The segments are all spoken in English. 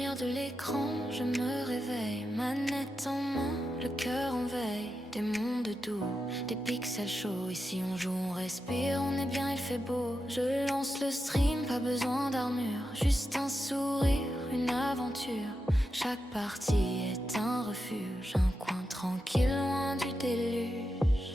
lumière de l'écran, je me réveille, manette en main, le cœur en veille. Des mondes doux, des pixels chauds. Ici on joue, on respire, on est bien, il fait beau. Je lance le stream, pas besoin d'armure, juste un sourire, une aventure. Chaque partie est un refuge, un coin tranquille, loin du déluge.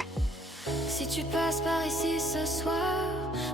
Si tu passes par ici ce soir,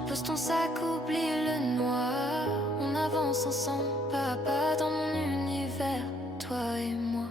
pose ton sac, oublie le noir. On avance ensemble, pas à pas dans mon univers, toi et moi.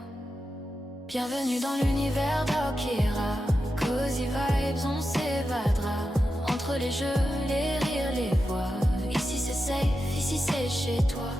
Bienvenue dans l'univers d'AoKira. Cozy vibes, on s'évadera. Entre les jeux, les rires, les voix. Ici c'est safe, ici c'est chez toi.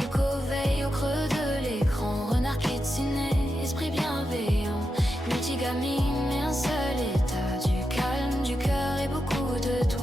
Yoko veille au creux de l'écran. Renard kitsune, esprit bienveillant. Multigamine et un seul état. Du calme, du cœur et beaucoup de toi.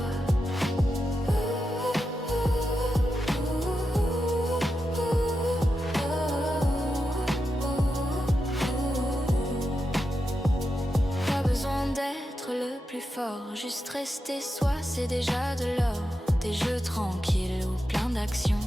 Le plus fort, juste rester soi, c'est déjà de l'or. Des jeux tranquilles ou plein d'action.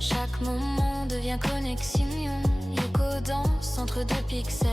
Chaque moment devient connexion. Yoko danse entre deux pixels.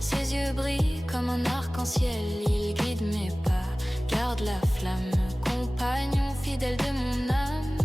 Ses yeux brillent comme un arc-en-ciel. Il guide mes pas, garde la flamme. Compagnon fidèle de mon âme.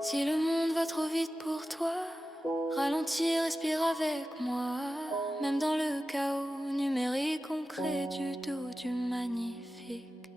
Si le monde va trop vite pour toi, ralentis, respire avec moi. Même dans le chaos numérique, on crée du doux, du magnifique.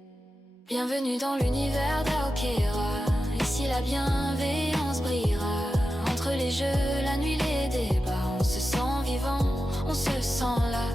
Bienvenue dans l'univers d'AoKira. Ici la bienveillance brillera. Entre les jeux, la nuit, les débats. On se sent vivant, on se sent là.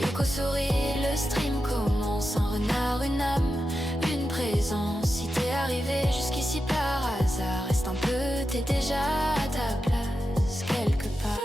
Yoko sourit, le stream commence. Un renard, une âme, une présence. Si t'es arrivé jusqu'ici par hasard, reste un peu, t'es déjà à ta place quelque part.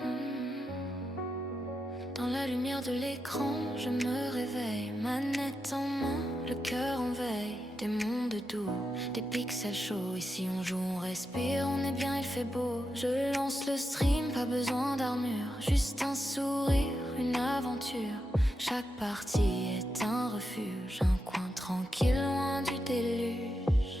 Dans la lumière de l'écran, je me réveille, manette en main, le cœur en veille. Des mondes doux, des pixels chauds. Ici on joue, on respire, on est bien, il fait beau. Je lance le stream, pas besoin d'armure, juste un sourire, une aventure. Chaque partie est un refuge, un coin tranquille, loin du déluge.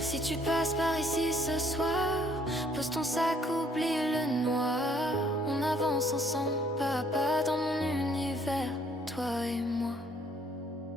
Si tu passes par ici ce soir, pose ton sac, oublie le noir. On avance ensemble, pas à pas dans mon univers, toi et moi.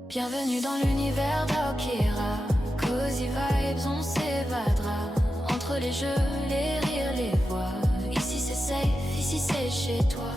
Bienvenue dans l'univers d'AoKira. Cozy vibes, on s'évadera. Entre les jeux, les rires, les voix. Ici c'est safe, ici c'est chez toi.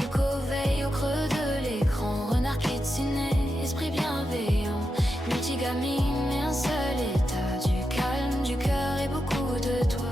Yoko veille au creux de l'écran. Renard kitsune, esprit bienveillant. Multigamine et un seul état. Du calme, du cœur et beaucoup de toi.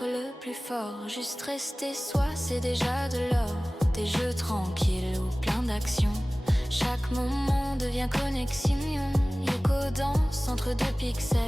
Le plus fort, juste rester soi, c'est déjà de l'or. Des jeux tranquilles ou plein d'action. Chaque moment devient connexion. Yoko danse entre deux pixels.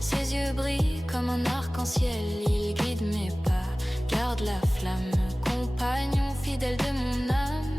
Ses yeux brillent comme un arc-en-ciel. Il guide mes pas, garde la flamme. Compagnon fidèle de mon âme.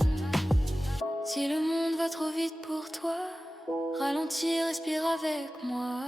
Si le monde va trop vite pour toi, ralentis, respire avec moi.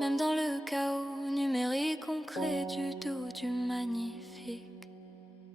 Même dans le chaos numérique, on crée du doux, du magnifique.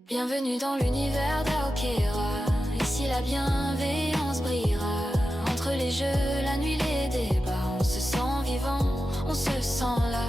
Bienvenue dans l'univers d'AoKira. Ici la bienveillance brillera. Entre les jeux, la nuit, les débats. On se sent vivant, on se sent là.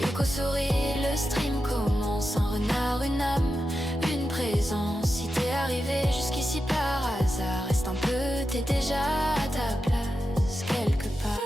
Yoko sourit, le stream commence. Un renard, une âme, une présence. Si t'es arrivé jusqu'ici par hasard, reste un peu, t'es déjà à ta place quelque part.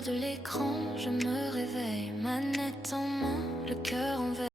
lumière de l'écran, je me réveille, manette en main, le cœur en veille.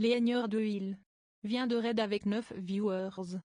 Les haigneurs de Hill. Vient de raid avec 9 viewers.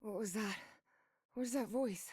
What was that? Where's that voice?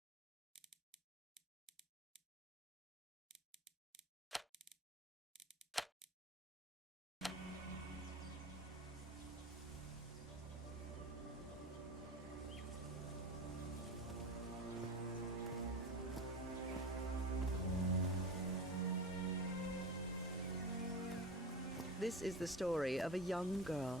This is the story of a young girl.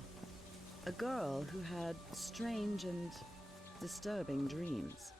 A girl who had strange and disturbing dreams.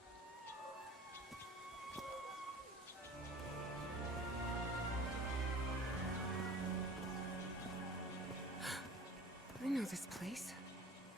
I know this place.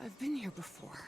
I've been here before.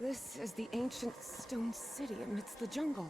This is the ancient stone city amidst the jungle.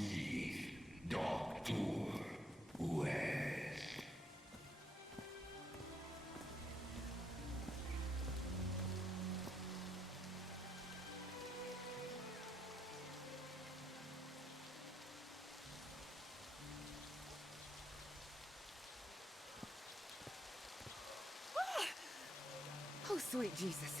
Oh, sweet Jesus.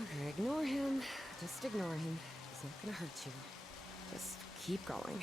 Okay, ignore him. Just ignore him. He's not gonna hurt you. Just keep going.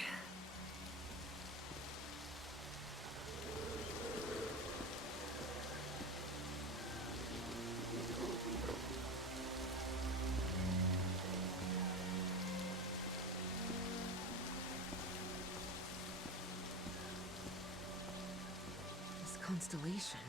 This constellation.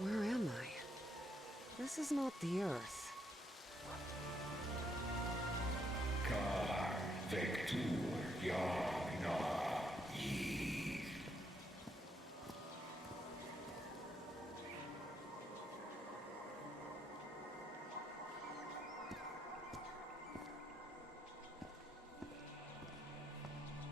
Where am I? This is not the Earth.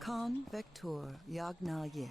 Khan Vector Yagna Yith.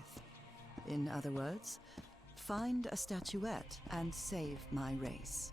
In other words, find a statuette and save my race.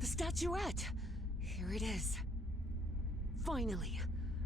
The statuette! Here it is. Finally!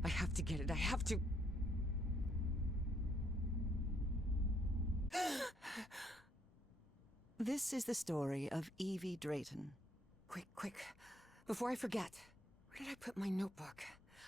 I have to get it, I have to... This is the story of Evie Drayton. Quick, quick. Before I forget. Where did I put my notebook?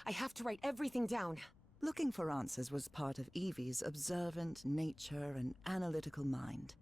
I have to write everything down. Looking for answers was part of Evie's observant nature and analytical mind.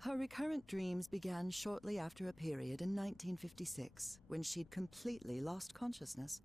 Her recurrent dreams began shortly after a period in 1956, when she'd completely lost consciousness.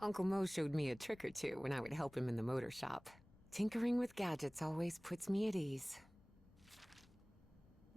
Uncle Mo showed me a trick or two when I would help him in the motor shop. Tinkering with gadgets always puts me at ease.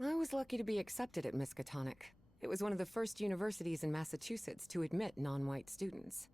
I was lucky to be accepted at Miskatonic. It was one of the first universities in Massachusetts to admit non-white students.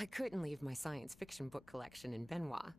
I couldn't leave my science fiction book collection in Benoit.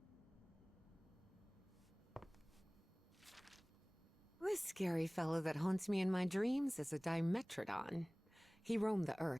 This scary fellow that haunts me in my dreams is a Dimetrodon. He roamed the Earth.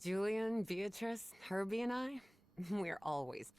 Julian, Beatrice, Herbie, and I, we're always...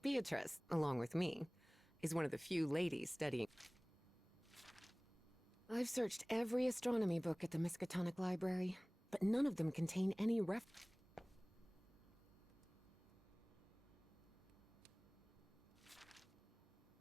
Beatrice, along with me, is one of the few ladies studying. I've searched every astronomy book at the Miskatonic Library, but none of them contain any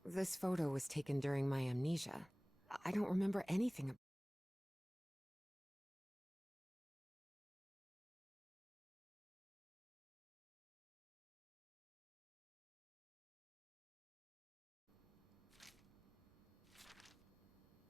This photo was taken during my amnesia. I don't remember anything about.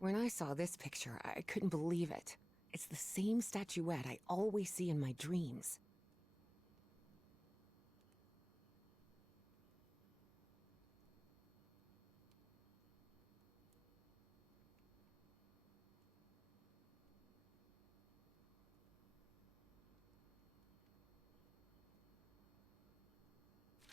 When I saw this picture, I couldn't believe it. It's the same statuette I always see in my dreams.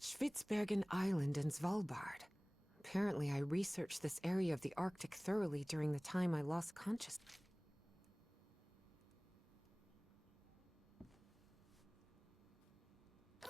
Spitsbergen Island and Svalbard. Apparently, I researched this area of the Arctic thoroughly during the time I lost consciousness.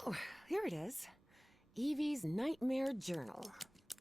Oh, here it is. Evie's Nightmare Journal.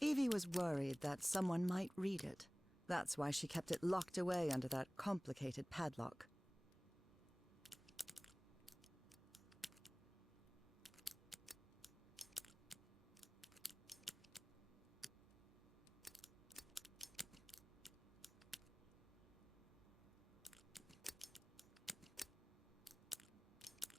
Evie was worried that someone might read it. That's why she kept it locked away under that complicated padlock.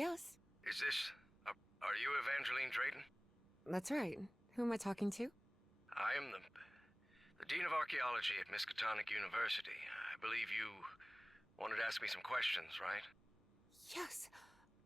Yes, Is this... are you Evangeline Drayton? that's right. Who am I talking to? I am the Dean of Archaeology at Miskatonic University. I believe you wanted to ask me some questions, right? Yes.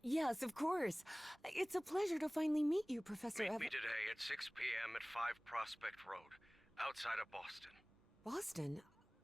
Yes, of course. It's a pleasure to finally meet you, Professor Meet me today at 6 p.m. at 5 Prospect Road, outside of Boston. Boston?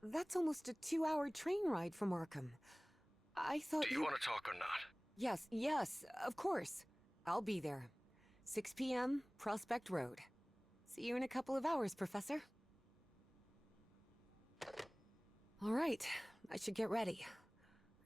That's almost a 2-hour train ride from Arkham. I thought Do you want to talk or not? Yes, yes, of course. I'll be there. 6 p.m., Prospect Road. See you in a couple of hours, Professor. All right, I should get ready.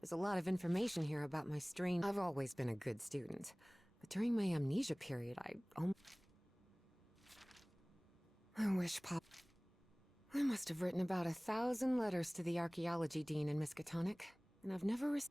There's a lot of information here about my strange... I've always been a good student, but during my amnesia period, I wish I must have written about 1,000 letters to the archaeology dean in Miskatonic, and I've never received...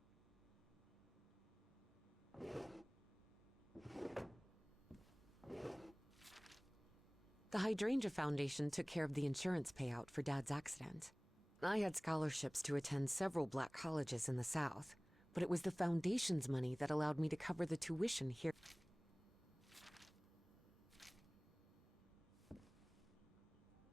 The Hydrangea Foundation took care of the insurance payout for Dad's accident. I had scholarships to attend several black colleges in the South, but it was the Foundation's money that allowed me to cover the tuition here.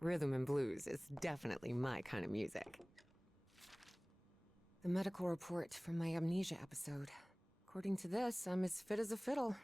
Rhythm and blues is definitely my kind of music. The medical report from my amnesia episode. According to this, I'm as fit as a fiddle.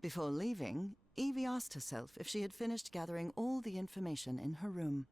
Before leaving, Evie asked herself if she had finished gathering all the information in her room.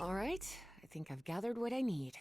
All right, I think I've gathered what I need.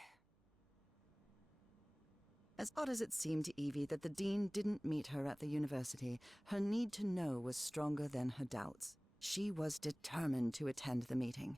As odd as it seemed to Evie that the dean didn't meet her at the university, her need to know was stronger than her doubts. She was determined to attend the meeting.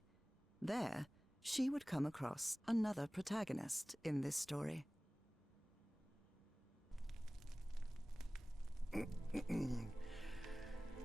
There, she would come across another protagonist in this story.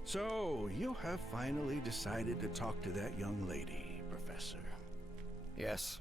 So, you have finally decided to talk to that young lady, Professor. Yes.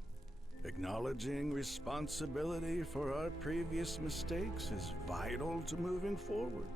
Acknowledging responsibility for our previous mistakes is vital to moving forward.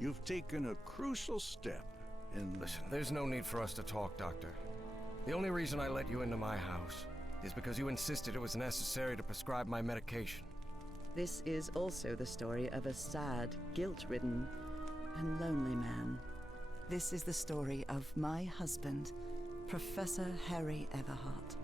You've taken a crucial step in... Listen, there's no need for us to talk, Doctor. The only reason I let you into my house is because you insisted it was necessary to prescribe my medication. This is also the story of a sad, guilt-ridden, and lonely man. This is the story of my husband, Professor Harry Everhart.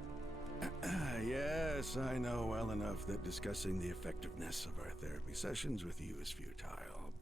Yes, I know well enough that discussing the effectiveness of our therapy sessions with you is futile.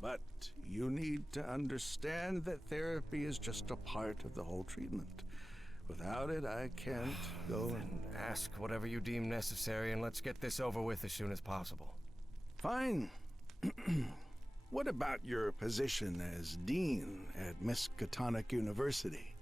But you need to understand that therapy is just a part of the whole treatment. Without it, I can't go and... Ask whatever you deem necessary, and let's get this over with as soon as possible. Fine. What about your position as dean at Miskatonic University?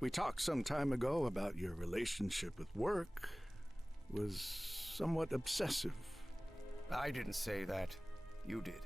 We talked some time ago about your relationship with work was somewhat obsessive. I didn't say that. You did.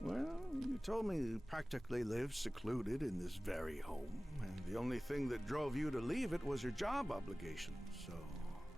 Well, you told me you practically lived secluded in this very home, and the only thing that drove you to leave it was your job obligations. So,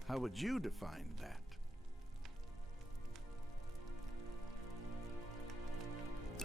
how would you define that?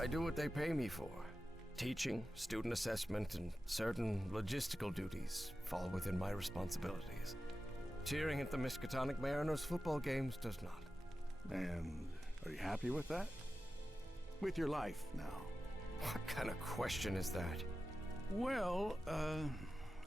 I do what they pay me for. Teaching, student assessment, and certain logistical duties fall within my responsibilities. Cheering at the Miskatonic Mariners football games does not. And are you happy with that? With your life now? What kind of question is that? Well,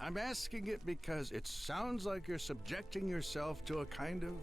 I'm asking it because it sounds like you're subjecting yourself to a kind of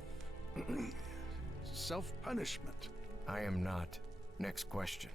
self-punishment. I am not. Next question.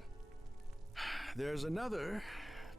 There's another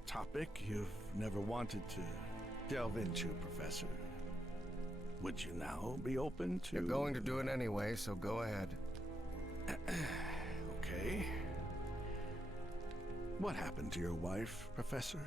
topic you've never wanted to delve into, Professor. Would you now be open to... You're going to do it anyway, so go ahead. Okay. What happened to your wife, Professor?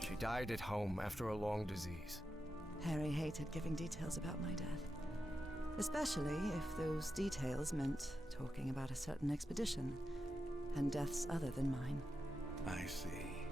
She died at home after a long disease. Harry hated giving details about my death. Especially if those details meant talking about a certain expedition, and deaths other than mine. I see.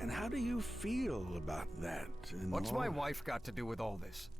And how do you feel about that? What's my wife got to do with all this?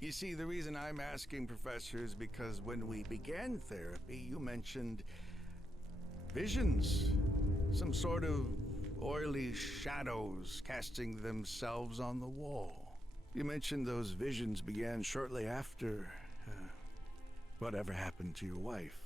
You see, the reason I'm asking, Professor, is because when we began therapy, you mentioned visions. Some sort of oily shadows casting themselves on the wall. You mentioned those visions began shortly after whatever happened to your wife.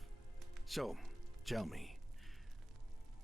So, tell me,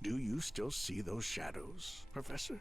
do you still see those shadows, Professor?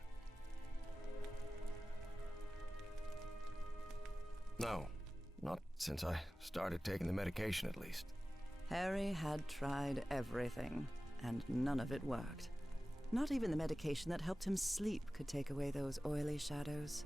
No, not since I started taking the medication, at least. Harry had tried everything, and none of it worked. Not even the medication that helped him sleep could take away those oily shadows.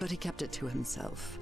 But he kept it to himself.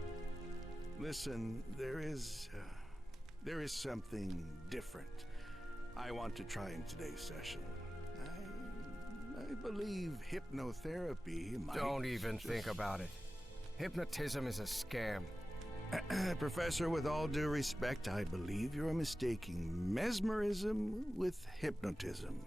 Listen, there is something different I want to try in today's session. I believe hypnotherapy might... Don't even think about it. Hypnotism is a scam. Professor, with all due respect, I believe you're mistaking mesmerism with hypnotism.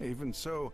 Even so,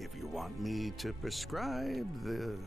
if you want me to prescribe the...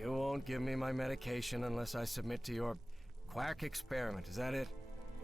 You won't give me my medication unless I submit to your quack experiment, is that it?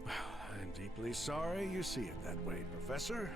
I'm deeply sorry you see it that way, Professor.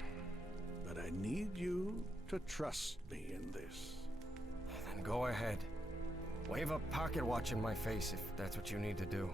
But I need you to trust me in this. Then go ahead. Wave a pocket watch in my face if that's what you need to do.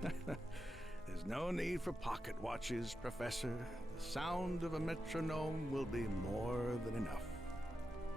There's no need for pocket watches, Professor. The sound of a metronome will be more than enough.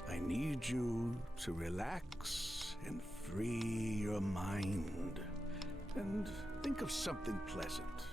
I need you to relax and free your mind. And think of something pleasant.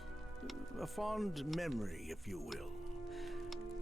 A fond memory, if you will.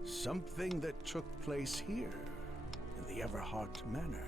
Something that took place here, in the Everhart Manor.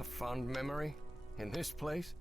A fond memory? In this place?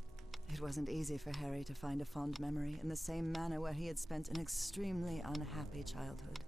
It wasn't easy for Harry to find a fond memory in the same manor where he had spent an extremely unhappy childhood.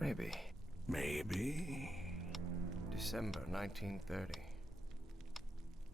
Maybe. Maybe. December 1930.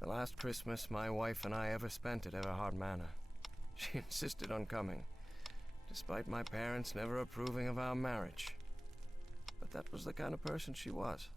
The last Christmas my wife and I ever spent at Everhart Manor. She insisted on coming, despite my parents never approving of our marriage. But that was the kind of person she was.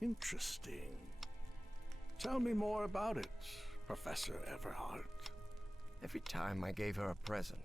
Interesting. Tell me more about it, Professor Everhart. Every time I gave her a present,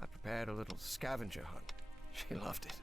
I prepared a little scavenger hunt. She loved it.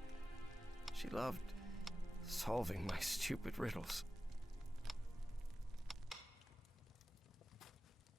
She loved solving my stupid riddles.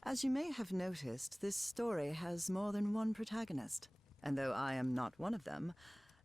As you may have noticed, this story has more than one protagonist. And though I am not one of them,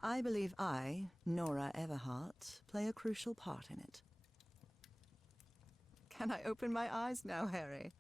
I believe I, Nora Everhart, play a crucial part in it. Can I open my eyes now, Harry?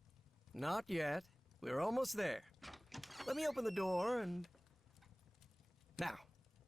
Not yet. We're almost there. Let me open the door and... Now,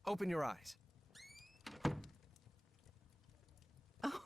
open your eyes. Oh,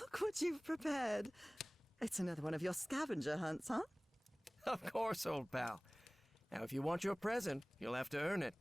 look what you've prepared. It's another one of your scavenger hunts, huh? Of course, old pal. Now, if you want your present, you'll have to earn it.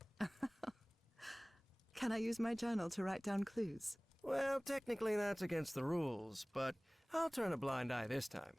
Can I use my journal to write down clues? Well, technically that's against the rules, but I'll turn a blind eye this time.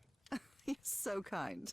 You're so kind.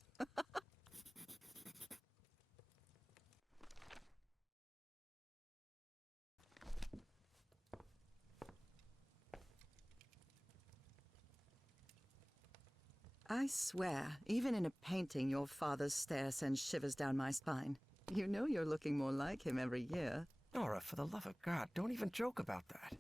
I swear, even in a painting, your father's stare sends shivers down my spine. You know you're looking more like him every year. Nora, for the love of God, don't even joke about that.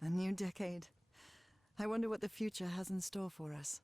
A new decade. I wonder what the future has in store for us.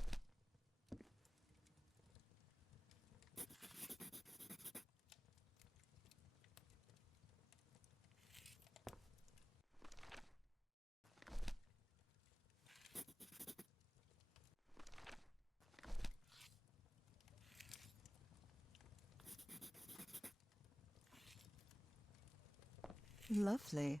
Lovely.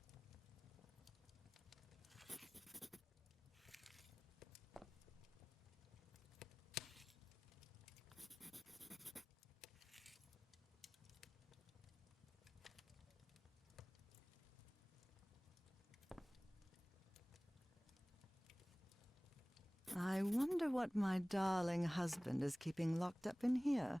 I wonder what my darling husband is keeping locked up in here.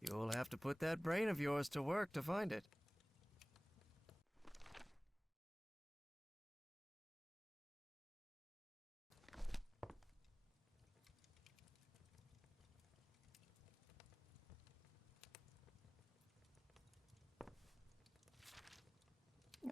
You'll have to put that brain of yours to work to find it.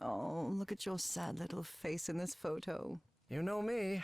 Oh, look at your sad little face in this photo. You know me.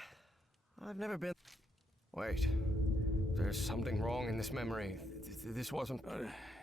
I've never been... Wait. There's something wrong in this memory. This wasn't...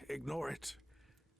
Ignore it.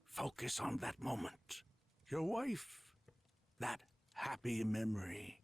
Focus on that moment. Your wife. That happy memory.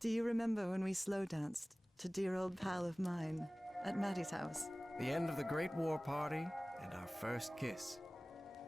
Do you remember when we slow danced to dear old pal of mine at Maddie's house? The end of the Great War Party and our first kiss.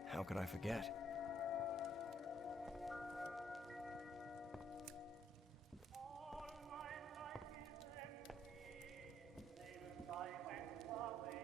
How could I forget?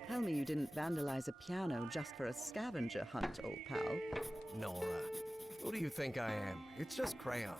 Tell me you didn't vandalize a piano just for a scavenger hunt, old pal. Nora, who do you think I am? It's just crayon.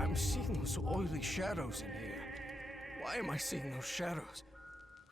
I'm seeing those oily shadows in here. Why am I seeing those shadows?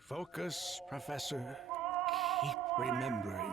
Focus, Professor. Keep remembering.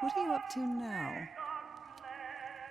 What are you up to now?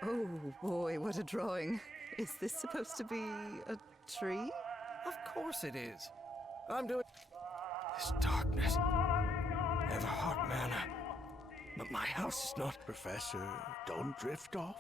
Oh boy, what a drawing. Is this supposed to be a tree? Of course it is. I'm doing... This darkness. Everhart Manor. But my house is not... Professor, don't drift off.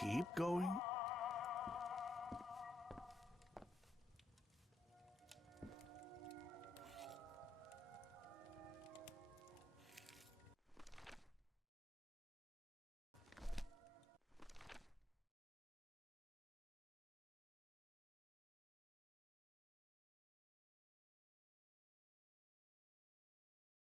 Keep going.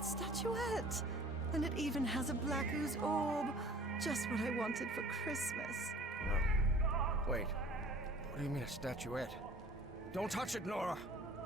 that statuette! And it even has a black ooze orb. Just what I wanted for Christmas. No. Wait. What do you mean a statuette? Don't touch it, Nora!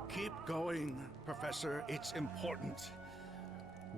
Keep going, Professor. It's important.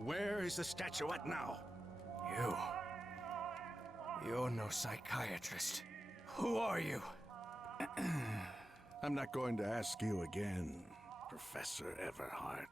Where is the statuette now? You're no psychiatrist. Who are you? I'm not going to ask you again, Professor Everhart.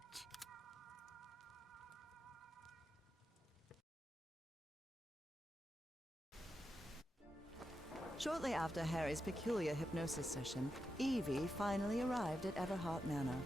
Shortly after Harry's peculiar hypnosis session, Evie finally arrived at Everhart Manor.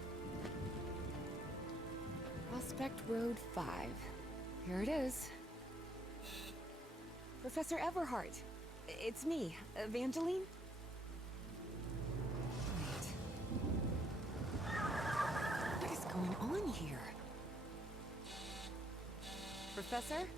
Prospect Road 5. Here it is. Professor Everhart. It's me, Evangeline. Wait. What is going on here? Professor?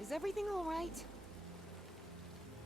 Is everything all right?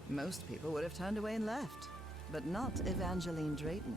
Most people would have turned away and left, but not Evangeline Drayton.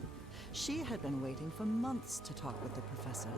She had been waiting for months to talk with the professor.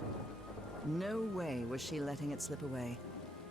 No way was she letting it slip away.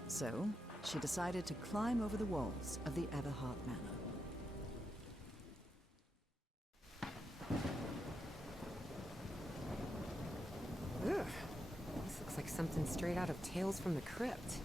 So, she decided to climb over the walls of the Everhart Manor. Ugh. This looks like something straight out of Tales from the Crypt.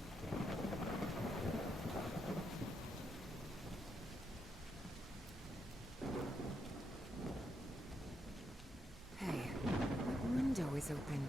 Hey, that window is open.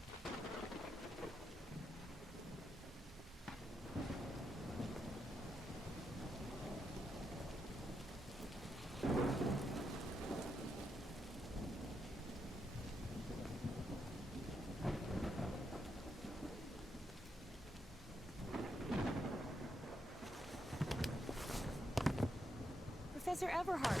Professor Everhart.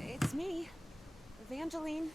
It's me, Evangeline.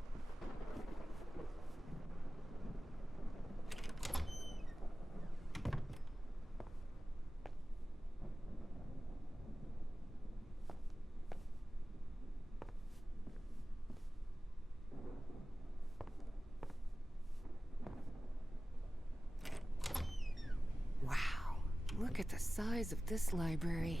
Look at the size of this library.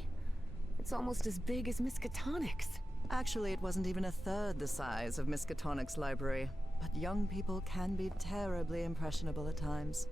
It's almost as big as Miskatonic's. Actually, it wasn't even a third the size of Miskatonic's library, but young people can be terribly impressionable at times.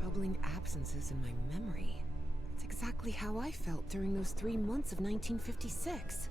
Troubling absences in my memory. It's exactly how I felt during those 3 months of 1956.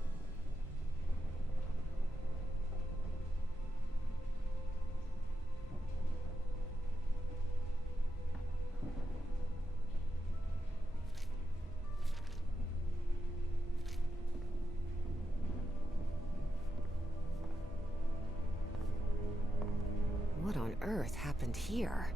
What on earth happened here?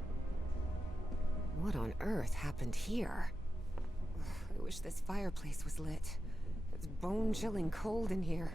What on earth happened here? Ugh, I wish this fireplace was lit. It's bone-chilling cold in here.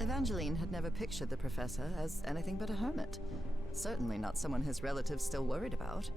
Evangeline had never pictured the professor as anything but a hermit. Certainly not someone his relatives still worried about.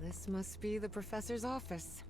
This must be the professor's office.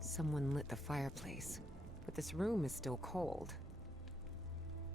Someone lit the fireplace, but this room is still cold.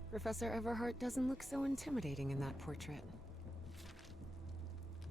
Professor Everhart doesn't look so intimidating in that portrait.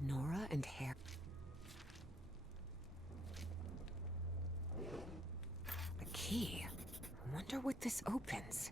Nora and Harry. The key. I wonder what this opens.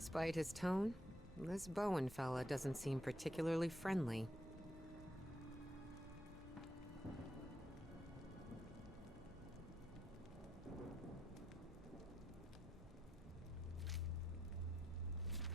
Despite his tone, this Bowen fella doesn't seem particularly friendly.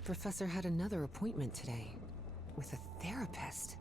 Professor had another appointment today, with a therapist.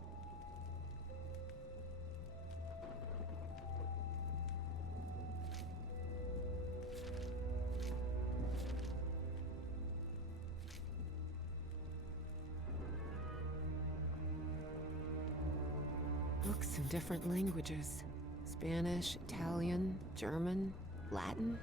Books in different languages. Spanish, Italian, German, Latin.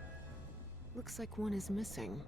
Looks like one is missing.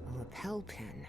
A lapel pin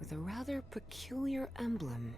with a rather peculiar emblem.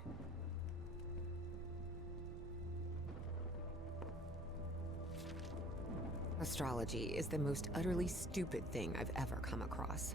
Astrology is the most utterly stupid thing I've ever come across.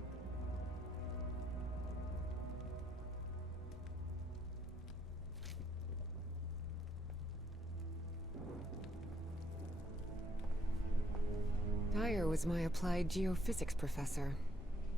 Dyer was my applied geophysics professor.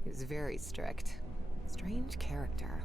He was very strict. Strange character.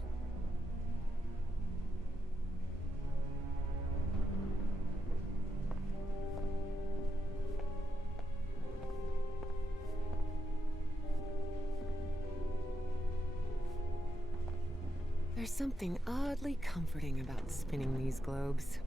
There's something oddly comforting about spinning these globes.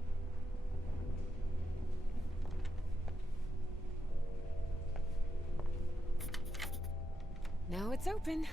Now it's open.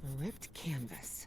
A ripped canvas.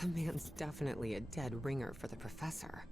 The man's definitely a dead ringer for the professor.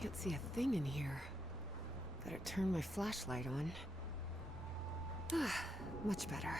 Can't see a thing in here. Better turn my flashlight on. Ah, much better.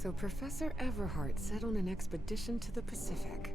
So Professor Everhart set on an expedition to the Pacific.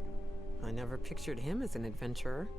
I never pictured him as an adventurer.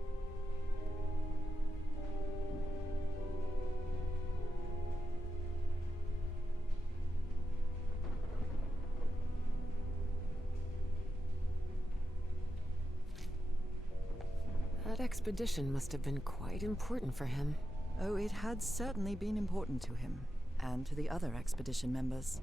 That expedition must have been quite important for him. Oh, it had certainly been important to him, and to the other expedition members.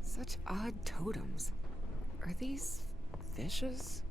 Such odd totems. Are these fishes?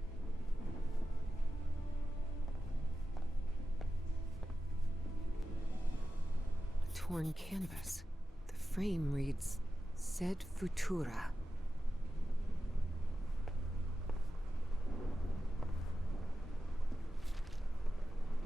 A torn canvas. The frame reads, Sed Futura.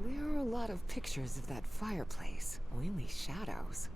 There are a lot of pictures of that fireplace, only shadows.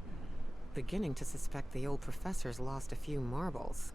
Beginning to suspect the old professor's lost a few marbles.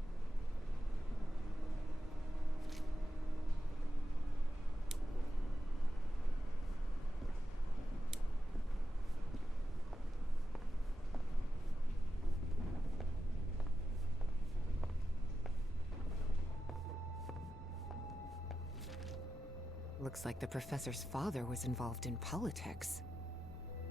Looks like the professor's father was involved in politics.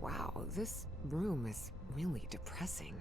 Wow, this room is really depressing.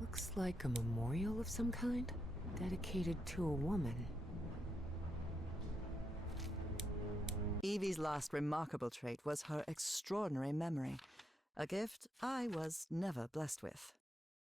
Looks like a memorial of some kind, dedicated to a woman. Evie's last remarkable trait was her extraordinary memory, a gift I was never blessed with.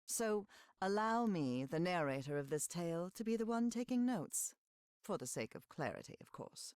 So allow me, the narrator of this tale, to be the one taking notes. For the sake of clarity, of course.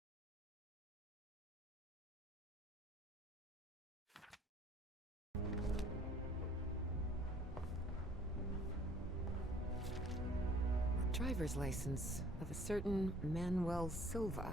Driver's license of a certain Manuel Silva.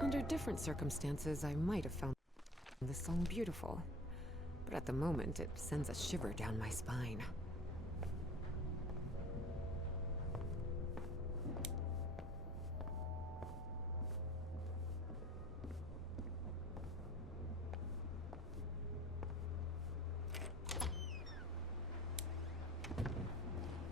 Under different circumstances, I might have found this song beautiful, but at the moment, it sends a shiver down my spine.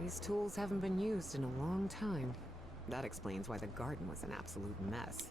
These tools haven't been used in a long time. That explains why the garden was an absolute mess.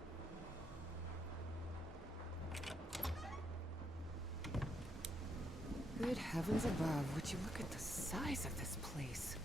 Good heavens above, would you look at the size of this place?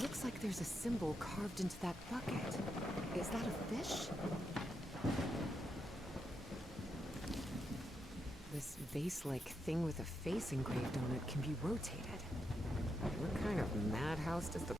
Looks like there's a symbol carved into that bucket. Is that a fish? This vase-like thing with a face engraved on it can be rotated. What kind of madhouse does the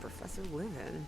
professor live in?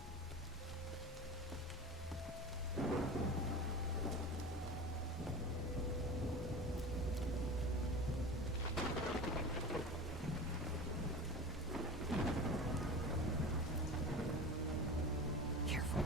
Careful.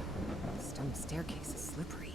The stone staircase is slippery.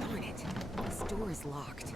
Darn it. This door is locked.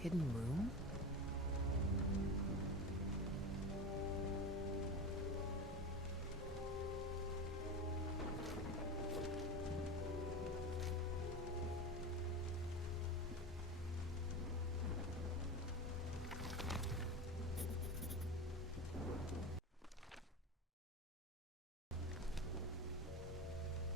Hidden room?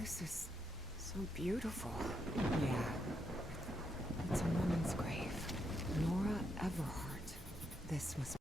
This is so beautiful. Yeah. It's a woman's grave. Nora Everhart. This must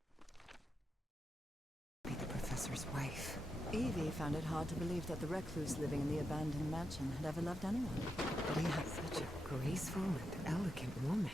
be the professor's wife. Evie found it hard to believe that the recluse living in the abandoned mansion had ever loved anyone. But he had Such a graceful and elegant woman.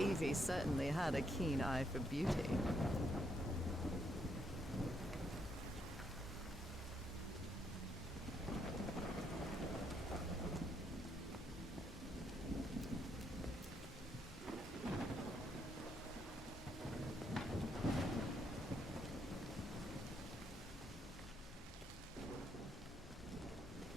Evie certainly had a keen eye for beauty.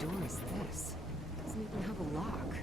door is this? Doesn't even have a lock.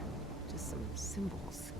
Just some symbols.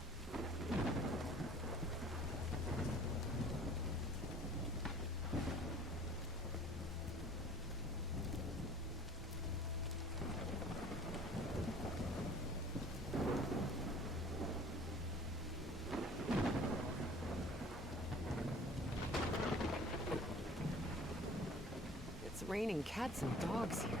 It's raining cats and dogs here.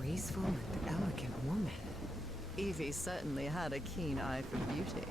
Graceful and elegant woman. Evie certainly had a keen eye for beauty.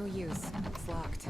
No use. It's locked.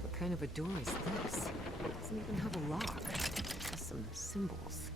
What kind of a door is this? It doesn't even have a lock. Just some symbols.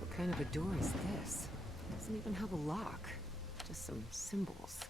What kind of a door is this? It doesn't even have a lock. Just some symbols.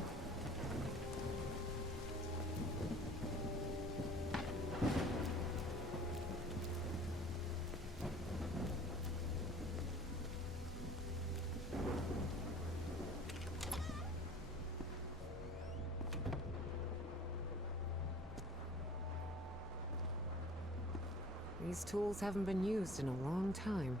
These tools haven't been used in a long time.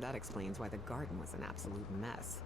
That explains why the garden was an absolute mess.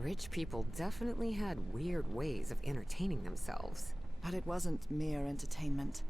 Rich people definitely had weird ways of entertaining themselves. But it wasn't mere entertainment.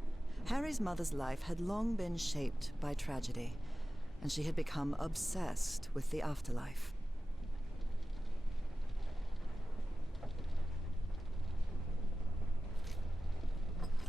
Harry's mother's life had long been shaped by tragedy, and she had become obsessed with the afterlife.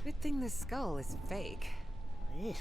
Good thing this skull is fake. Yes.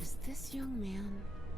Is this young man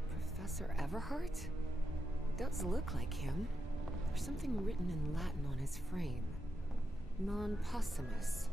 Professor Everhart? It does look like him. There's something written in Latin on his frame. Non possumus.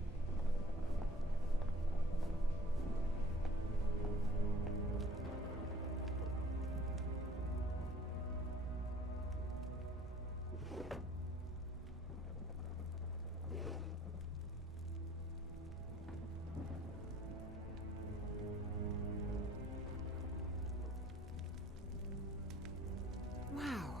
Wow.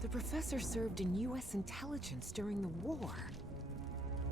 The professor served in U.S. intelligence during the war.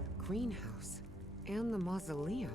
The greenhouse and the mausoleum.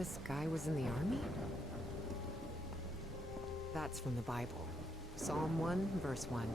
this guy was in the army? That's from the Bible. Psalm 1, verse 1.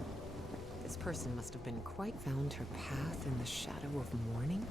This person must have been quite found her path in the shadow of mourning.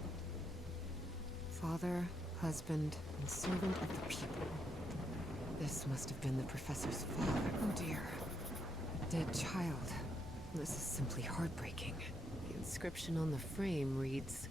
Father, husband, and servant of the people. This must have been the professor's father. Oh dear. A dead child. This is simply heartbreaking. The inscription on the frame reads,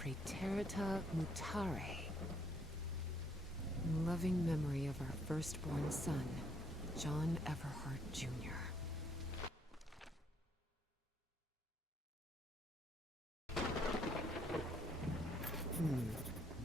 Praeterita Mutare. In loving memory of our firstborn son, John Everhart Jr.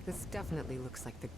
This definitely looks like the...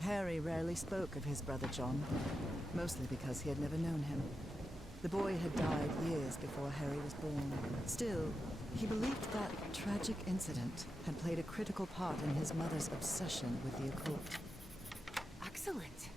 Harry rarely spoke of his brother John, mostly because he had never known him. The boy had died years before Harry was born. Still, he believed that tragic incident had played a critical part in his mother's obsession with the occult. Excellent!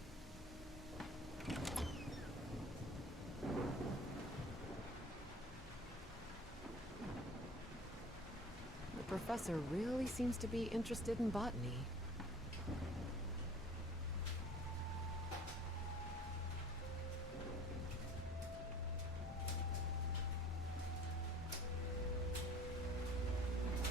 The professor really seems to be interested in botany.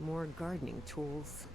More gardening tools.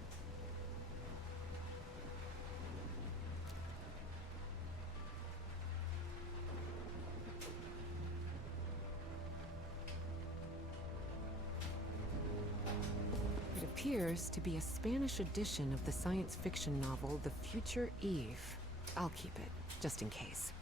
It appears to be a Spanish edition of the science fiction novel The Future Eve. I'll keep it, just in case.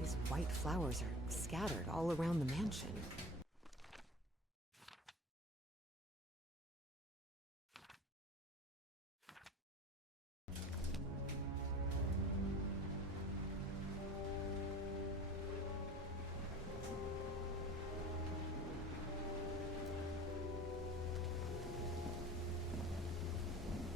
These white flowers are scattered all around the mansion.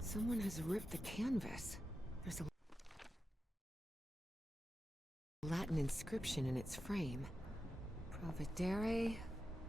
Someone has ripped the canvas. There's a Latin inscription in its frame. Providere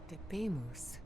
debemus.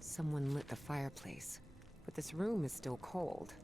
Someone lit the fireplace, but this room is still cold.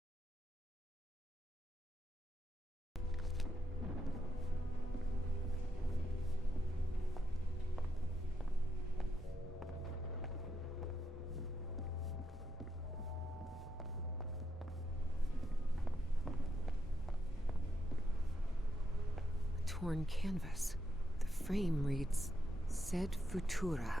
Torn canvas. The frame reads, Sed Futura.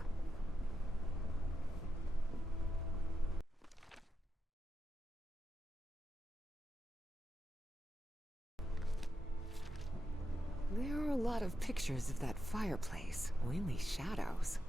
There are a lot of pictures of that fireplace, mainly shadows.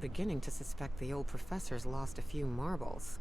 Beginning to suspect the old professor's lost a few marbles.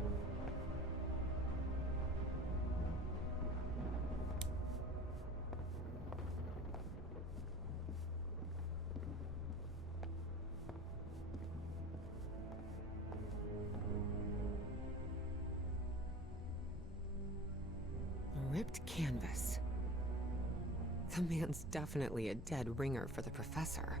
The man's definitely a dead ringer for the professor.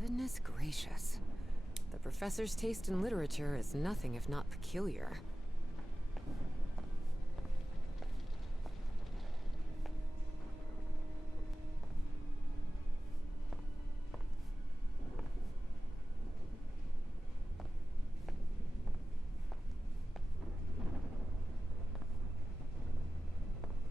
Goodness gracious. The professor's taste in literature is nothing if not peculiar.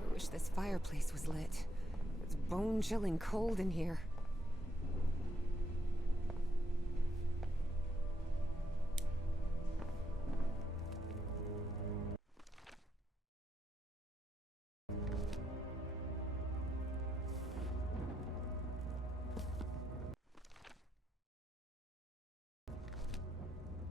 I wish this fireplace was lit. It's bone-chilling cold in here.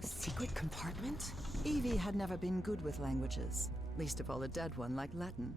Secret compartment? Evie had never been good with languages, least of all a dead one like Latin.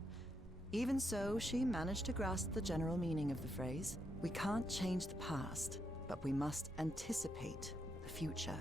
Even so, she managed to grasp the general meaning of the phrase. We can't change the past, but we must anticipate the future.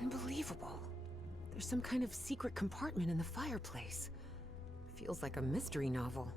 Unbelievable. There's some kind of secret compartment in the fireplace. Feels like a mystery novel.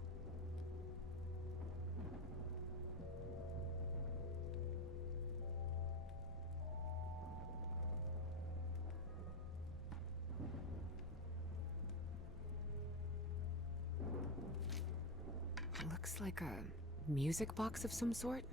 Looks like a music box of some sort.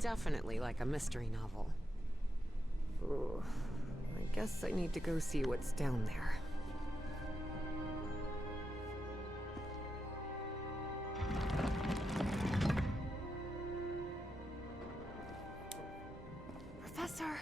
Definitely like a mystery novel. Ooh, I guess I need to go see what's down there. Professor!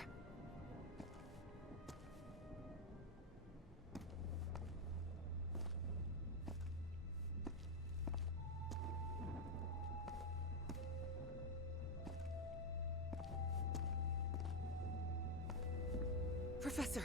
Professor!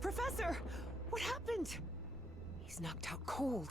Professor! What happened? He's knocked out cold.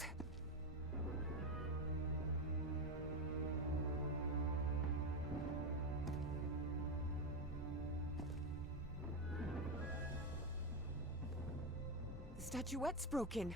The statuette's broken.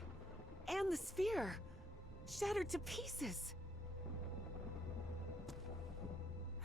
And the sphere. Shattered to pieces.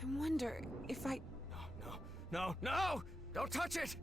I wonder if I... No! Don't touch it!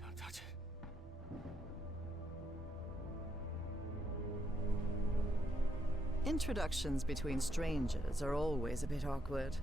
Don't touch it. Introductions between strangers are always a bit awkward.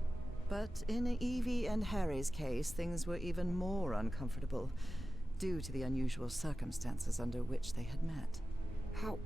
But in Evie and Harry's case, things were even more uncomfortable, due to the unusual circumstances under which they had met. How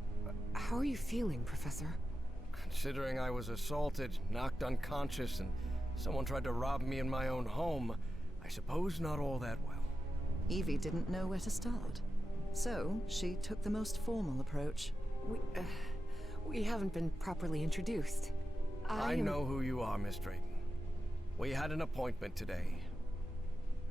are you feeling, Professor? Considering I was assaulted, knocked unconscious, and someone tried to rob me in my own home, I suppose not all that well. Evie didn't know where to start. So, she took the most formal approach. We haven't been properly introduced. I know who you are, Miss Drayton. We had an appointment today.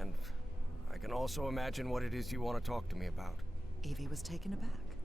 And I can also imagine what it is you want to talk to me about. Evie was taken aback.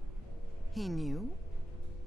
He knew?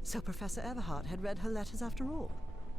So Professor Everhart had read her letters after all.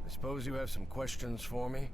I suppose you have some questions for me,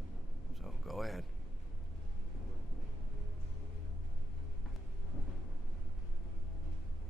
so go ahead.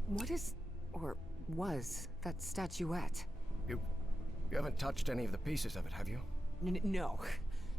What is, or was, that statuette? You haven't touched any of the pieces of it, have you? No.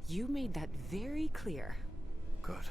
You made that very clear. Good.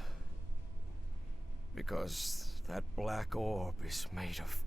Because that black orb is made of...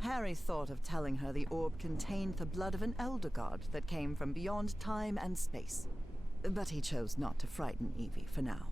Harry thought of telling her the orb contained the blood of an elder god that came from beyond time and space. But he chose not to frighten Evie for now.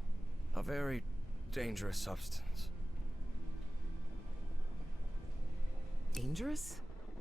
a very dangerous substance. Dangerous?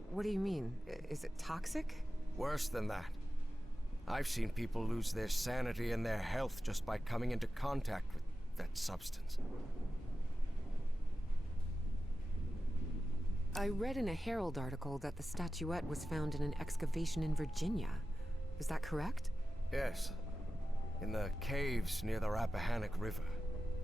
What do you mean? Is it toxic? Worse than that. I've seen people lose their sanity and their health just by coming into contact with that substance. I read in a Herald article that the statuette was found in an excavation in Virginia. Is that correct? Yes. In the caves near the Rappahannock River.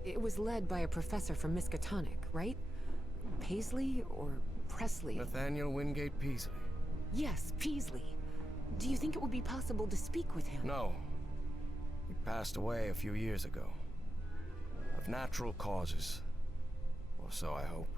It was led by a professor from Miskatonic, right? Paisley or Presley? Nathaniel Wingate Peasley. Yes, Peasley. Do you think it would be possible to speak with him? No. He passed away a few years ago. Of natural causes. Or so I hope.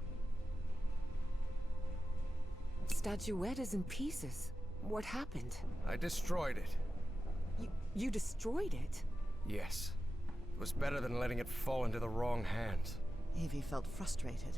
Statuette is in pieces. What happened? I destroyed it. You destroyed it? Yes. It was better than letting it fall into the wrong hands. Evie felt frustrated.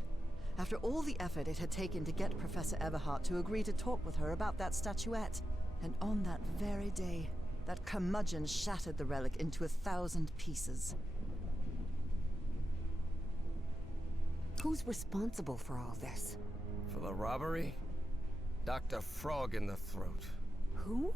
After all the effort it had taken to get Professor Everhart to agree to talk with her about that statuette, and on that very day, that curmudgeon shattered the relic into 1,000 pieces. Who's responsible for all this? For the robbery? Dr. Frog in the throat. Who?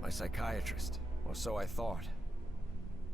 My psychiatrist. Or so I thought.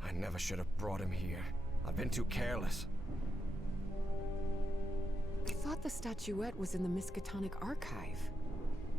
I never should have brought him here. I've been too careless. I thought the statuette was in the Miskatonic archive.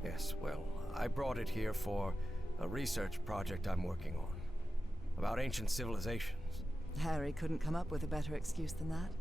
Yes, well, I brought it here for a research project I'm working on. About ancient civilizations. Harry couldn't come up with a better excuse than that.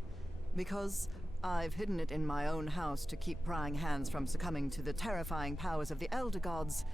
Because I've hidden it in my own house to keep prying hands from succumbing to the terrifying powers of the Elder Gods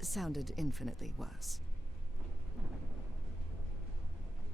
sounded infinitely worse.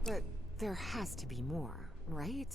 But there has to be more, right?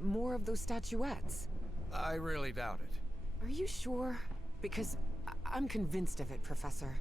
More of those statuettes. I really doubt it. Are you sure? Because I'm convinced of it, Professor.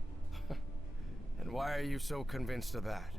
And why are you so convinced of that?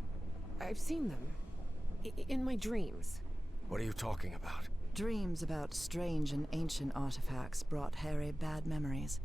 I've seen them. In my dreams. What are you talking about? Dreams about strange and ancient artifacts brought Harry bad memories.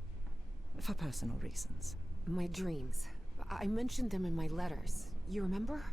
For personal reasons. My dreams. I mentioned them in my letters. You remember?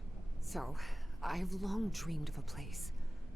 So, I've long dreamed of a place.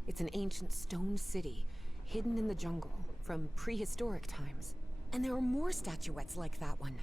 It's an ancient stone city, hidden in the jungle, from prehistoric times. And there are more statuettes like that one,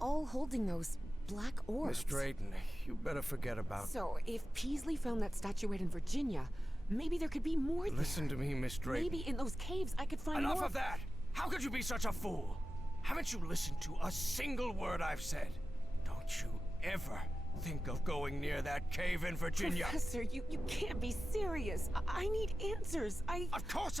all holding those black orbs. Miss Drayton, you better forget about... So, if Peasley found that statuette in Virginia, maybe there could be more there. Listen to me, Miss Drayton. Maybe in those caves I could find more... Enough of that! How could you be such a fool? Haven't you listened to a single word I've said? Don't you ever think of going near that cave in Virginia. Professor, you can't be serious. I need answers. Of course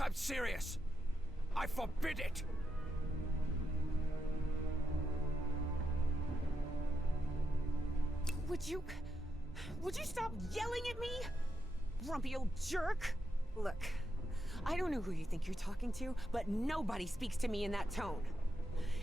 I'm serious! I forbid it! Would you stop yelling at me? Grumpy old jerk! Look, I don't know who you think you're talking to, but nobody speaks to me in that tone.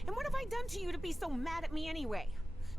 And what have I done to you to be so mad at me anyway?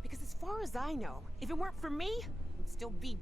Because as far as I know, if it weren't for me, I'd still be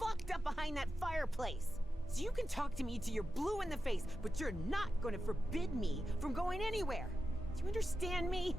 locked up behind that fireplace. So you can talk to me till you're blue in the face, but you're not going to forbid me from going anywhere. Do you understand me?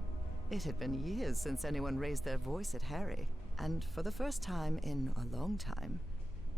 It had been years since anyone raised their voice at Harry. And for the first time in a long time,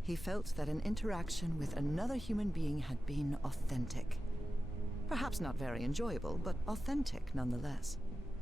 he felt that an interaction with another human being had been authentic. Perhaps not very enjoyable, but authentic nonetheless.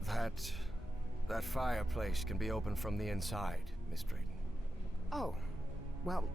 That fireplace can be opened from the inside, Miss Drayton. Oh, well,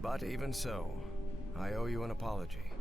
But even so, I owe you an apology.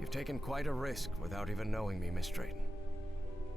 You've taken quite a risk without even knowing me, Miss Drayton.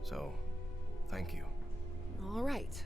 So, thank you. all right.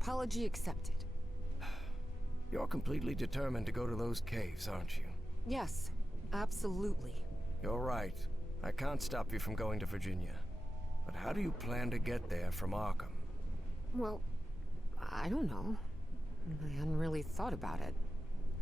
Apology accepted. You're completely determined to go to those caves, aren't you? Yes, absolutely. You're right. I can't stop you from going to Virginia. But how do you plan to get there from Arkham? Well, I don't know. I hadn't really thought about it.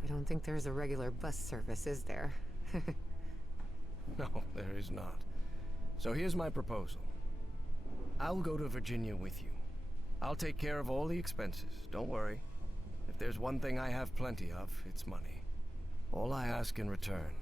I don't think there's a regular bus service, is there? No, there is not. So here's my proposal. I'll go to Virginia with you. I'll take care of all the expenses, don't worry. If there's one thing I have plenty of, it's money. All I ask in return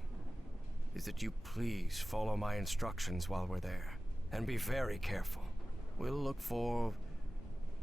is that you please follow my instructions while we're there. And be very careful. We'll look for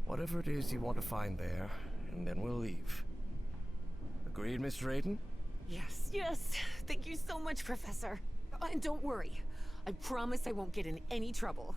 whatever it is you want to find there, and then we'll leave. Agreed, Miss Drayton? Yes, yes. Thank you so much, Professor. And don't worry. I promise I won't get in any trouble.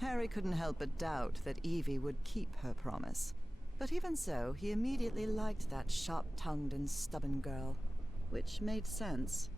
Harry couldn't help but doubt that Evie would keep her promise. But even so, he immediately liked that sharp-tongued and stubborn girl. Which made sense.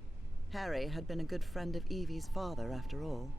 Harry had been a good friend of Evie's father, after all.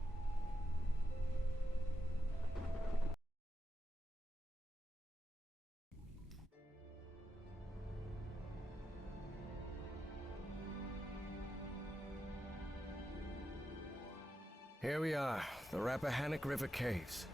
Here we are, the Rappahannock River Caves.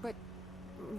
But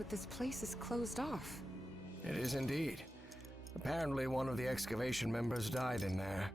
this place is closed off. It is indeed. Apparently one of the excavation members died in there.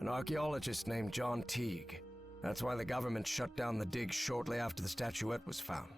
An archaeologist named John Teague. That's why the government shut down the dig shortly after the statuette was found.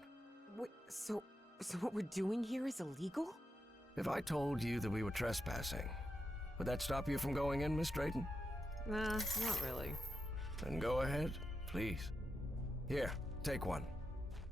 Wait, so what we're doing here is illegal? If I told you that we were trespassing, would that stop you from going in, Miss Drayton? Nah, not really. Then go ahead, please. Here, take one.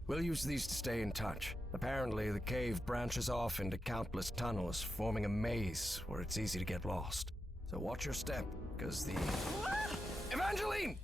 We'll use these to stay in touch. Apparently, the cave branches off into countless tunnels, forming a maze where it's easy to get lost. So watch your step, because the... Evangeline!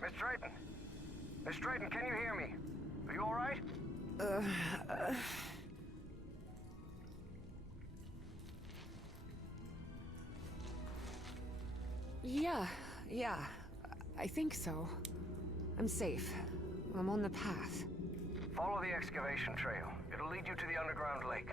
Miss Drayton! Miss Drayton, can you hear me? Are you all right? Yeah, I think so. I'm safe. I'm on the path. Follow the excavation trail. It'll lead you to the underground lake.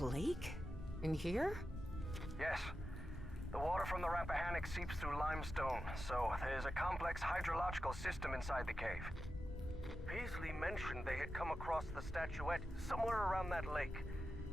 A lake? In here? Yes. The water from the Rappahannock seeps through limestone, so there's a complex hydrological system inside the cave. Paisley mentioned they had come across the statuette somewhere around that lake.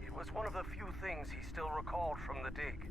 It was one of the few things he still recalled from the dig.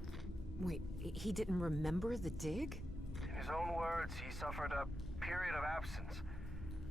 Wait, he didn't remember the dig? In his own words, he suffered a period of absence.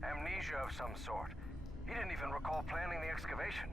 Amnesia of some sort. He didn't even recall planning the excavation.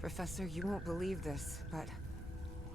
Professor, you won't believe this, but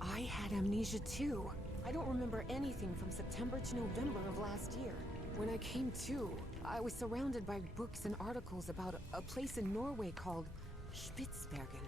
I had amnesia too. I don't remember anything from September to November of last year. When I came to, I was surrounded by books and articles about a place in Norway called Spitsbergen.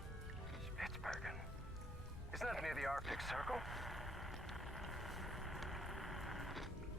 Spitsbergen? Isn't that near the Arctic Circle?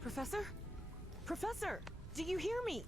Professor? Professor! Do you hear me?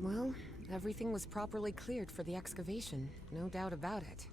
Well, everything was properly cleared for the excavation, no doubt about it.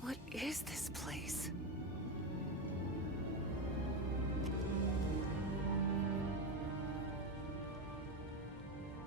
What is this place?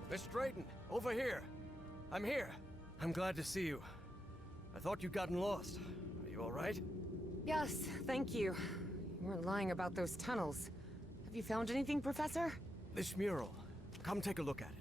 Miss Drayton, over here. I'm here. I'm glad to see you. I thought you'd gotten lost. Are you all right? Yes, thank you. You weren't lying about those tunnels. Have you found anything, Professor? This mural. Come take a look at it.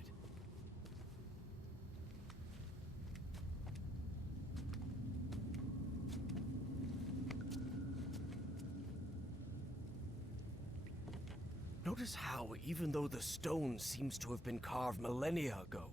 Notice how, even though the stone seems to have been carved millennia ago,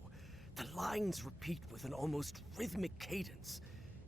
the lines repeat with an almost rhythmic cadence.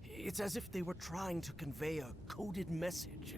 It's as if they were trying to convey a coded message.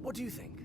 What do you think?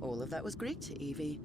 All of that was Greek to Evie.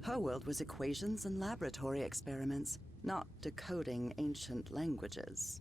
Her world was equations and laboratory experiments, not decoding ancient languages.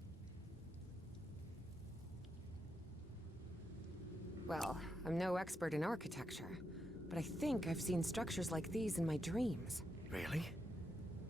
Well, I'm no expert in architecture, but I think I've seen structures like these in my dreams. Really?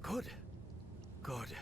Good. Good.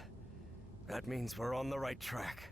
That means we're on the right track.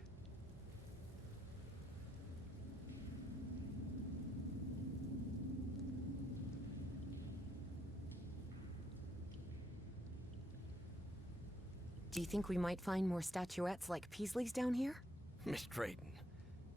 Do you think we might find more statuettes like Paisley's down here? Miss Drayton,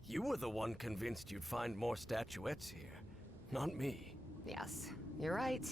you were the one convinced you'd find more statuettes here, not me. Yes, you're right.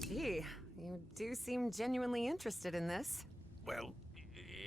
Gee, you do seem genuinely interested in this. Well,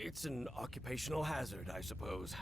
it's an occupational hazard, I suppose.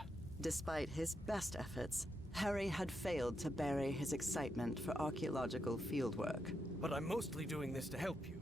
Despite his best efforts, Harry had failed to bury his excitement for archaeological fieldwork. But I'm mostly doing this to help you.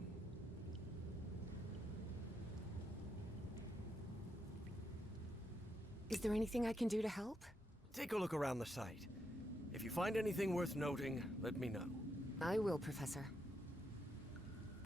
Is there anything I can do to help? Take a look around the site. If you find anything worth noting, let me know. I will, Professor.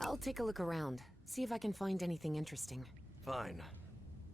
I'll take a look around, see if I can find anything interesting. Fine.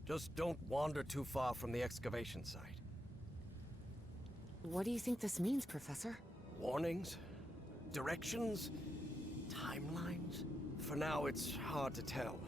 Just don't wander too far from the excavation site. What do you think this means, Professor? Warnings? Directions? Timelines? For now, it's hard to tell.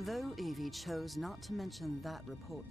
Though Evie chose not to mention that report,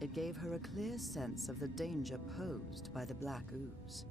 it gave her a clear sense of the danger posed by the Black Ooze.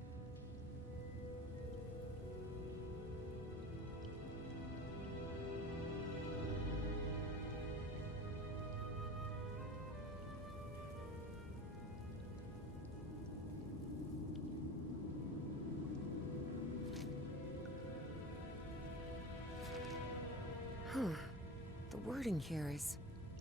The wording here is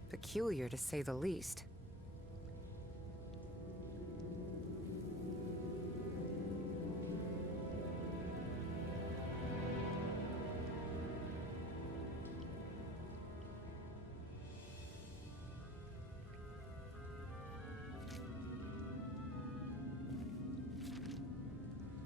peculiar, to say the least.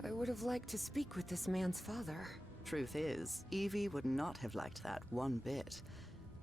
I would have liked to speak with this man's father. Truth is, Evie would not have liked that one bit.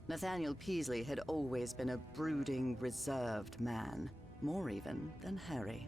Nathaniel Peasley had always been a brooding, reserved man, more even than Harry.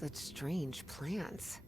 Such strange plants.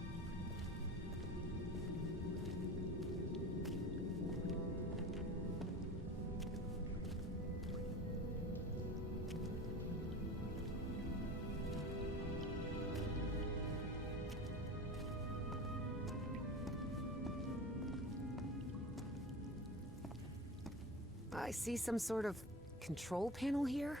I see some sort of control panel here,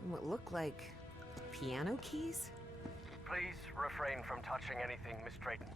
and what look like piano keys? Please refrain from touching anything, Miss Drayton.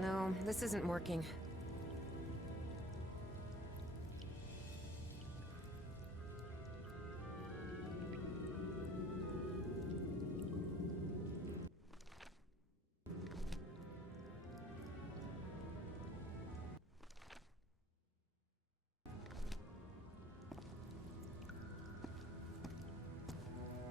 No, this isn't working.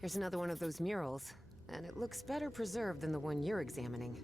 Here's another one of those murals, and it looks better preserved than the one you're examining.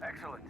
Excellent.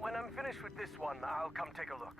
When I'm finished with this one, I'll come take a look.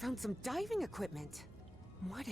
Found some diving equipment. What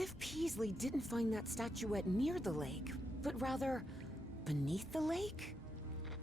if Peasley didn't find that statuette near the lake, but rather beneath the lake?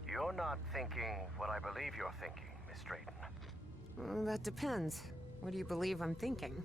You're not thinking what I believe you're thinking, Miss Drayton. That depends. What do you believe I'm thinking?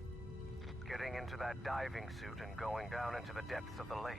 getting into that diving suit and going down into the depths of the lake?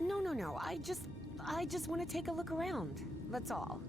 No. I just want to take a look around. That's all.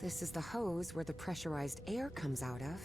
This is the hose where the pressurized air comes out of.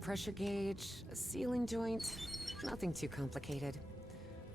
Pressure gauge, a sealing joint, nothing too complicated.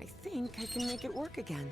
I think I can make it work again.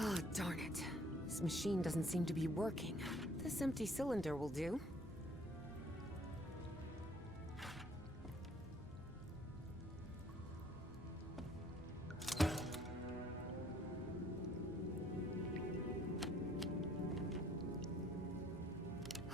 Oh, darn it. This machine doesn't seem to be working. This empty cylinder will do.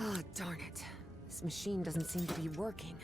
Oh, darn it. This machine doesn't seem to be working.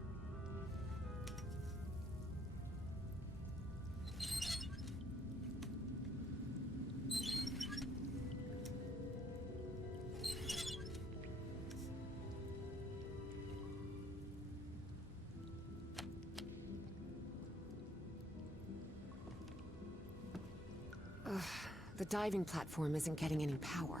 The diving platform isn't getting any power.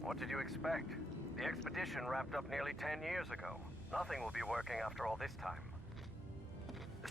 What did you expect? The expedition wrapped up nearly 10 years ago. Nothing will be working after all this time.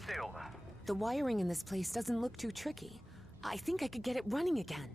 Still... The wiring in this place doesn't look too tricky. I think I could get it running again.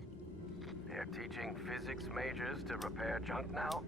They're teaching physics majors to repair junk now?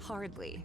Hardly.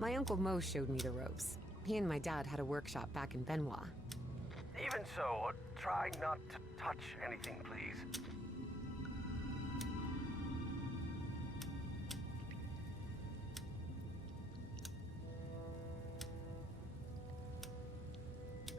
My Uncle Mo showed me the ropes. He and my dad had a workshop back in Benoit. Even so, try not to touch anything, please.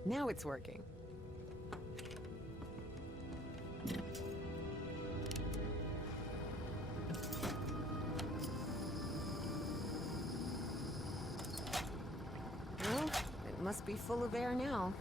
Now it's working. Well, it must be full of air now.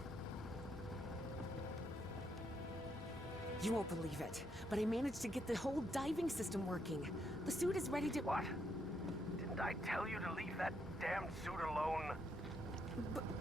You won't believe it, but I managed to get the whole diving system working. The suit is ready to... What? Didn't I tell you to leave that damn suit alone?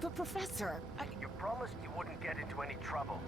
But Professor, You promised you wouldn't get into any trouble.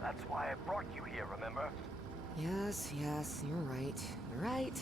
That's why I brought you here, remember? Yes, you're right. You're right.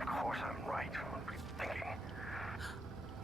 Of course I'm right. What were you thinking?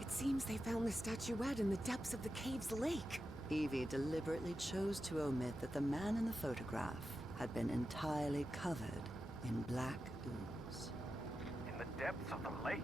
It seems they found the statuette in the depths of the cave's lake. Evie deliberately chose to omit that the man in the photograph had been entirely covered in black ooze. In the depths of the lake?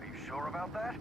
Are you sure about that?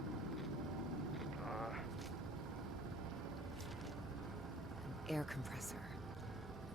Air compressor.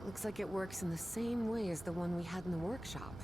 Looks like it works in the same way as the one we had in the workshop,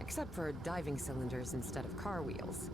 except for diving cylinders instead of car wheels.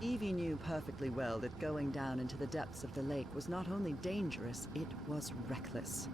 Evie knew perfectly well that going down into the depths of the lake was not only dangerous, it was reckless.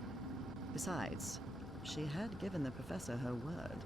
Besides, she had given the professor her word.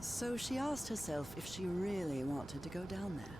So she asked herself if she really wanted to go down there.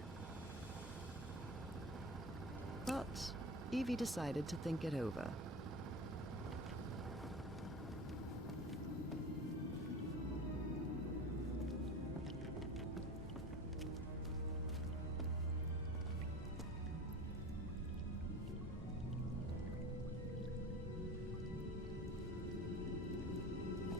But Evie decided to think it over.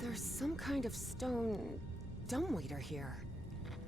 There's some kind of stone dumbwaiter here.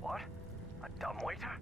What? A dumbwaiter?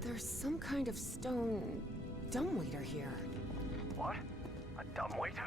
There's some kind of stone dumbwaiter here. What? A dumbwaiter?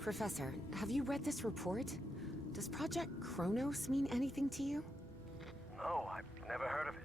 Professor, have you read this report? Does Project Kronos mean anything to you? No, I've never heard of it.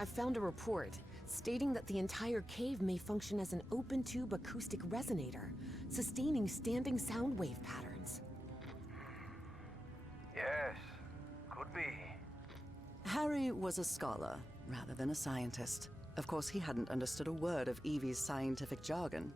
I found a report stating that the entire cave may function as an open-tube acoustic resonator, sustaining standing sound wave patterns. Yes, could be. Harry was a scholar rather than a scientist. Of course, he hadn't understood a word of Evie's scientific jargon.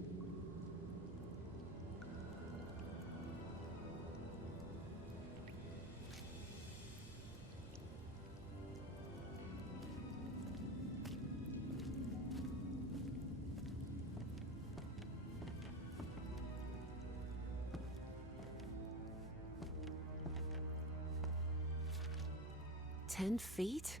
"10 feet?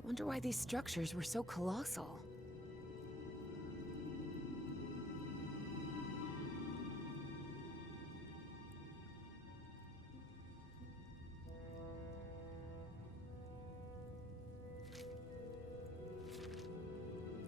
I wonder why these structures were so colossal."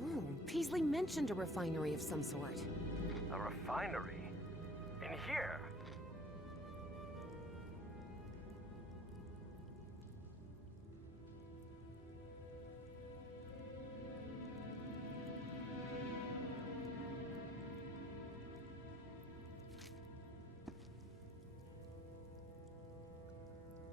Oh, Paisley mentioned a refinery of some sort. A refinery? In here?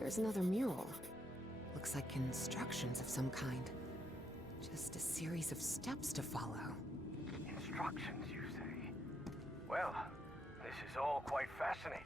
There's another mural. Looks like instructions of some kind. Just a series of steps to follow. Instructions, you say? Well, this is all quite fascinating.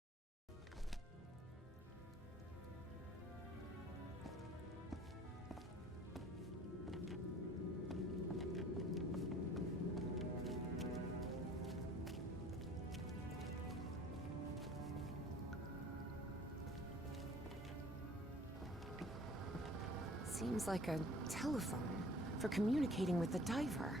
Seems like a telephone for communicating with the diver.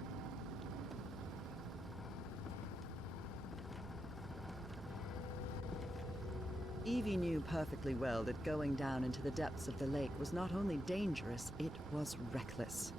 Evie knew perfectly well that going down into the depths of the lake was not only dangerous, it was reckless.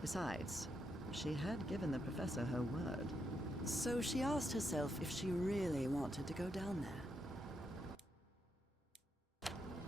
Besides, she had given the professor her word. So she asked herself if she really wanted to go down there.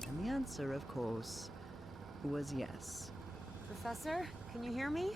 And the answer, of course, was yes. Professor, can you hear me?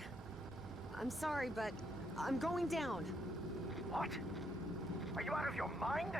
I'm sorry, but I'm going down. What? Are you out of your mind?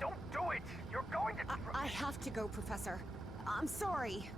Don't do it! You're going to... I have to go, Professor. I'm sorry.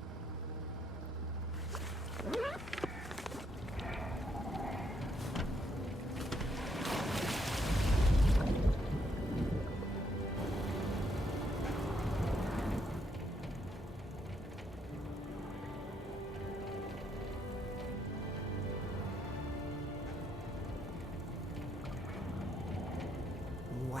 Wow.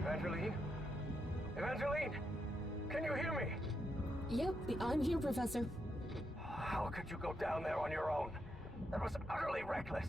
Evangeline? Evangeline! Can you hear me? Yep, I'm here, Professor. How could you go down there on your own? That was utterly reckless.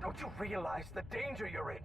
Don't you realize the danger you're in?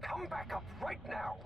Come back up right now!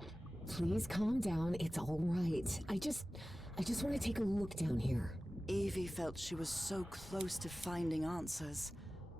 Please calm down. It's all right. I just want to take a look down here. Evie felt she was so close to finding answers.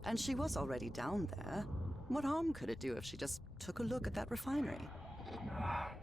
And she was already down there. What harm could it do if she just took a look at that refinery?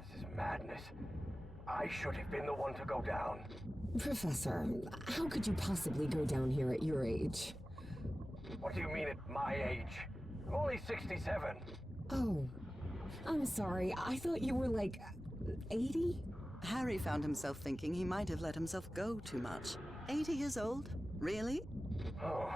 This is madness. I should have been the one to go down. Professor, how could you possibly go down here at your age? What do you mean at my age? I'm only 67. Oh, I'm sorry. I thought you were like 80? Harry found himself thinking he might have let himself go too much. 80 years old? Really? Oh,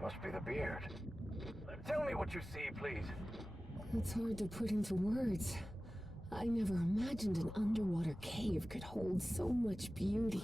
Must be the beard. Tell me what you see, please. It's hard to put into words. I never imagined an underwater cave could hold so much beauty.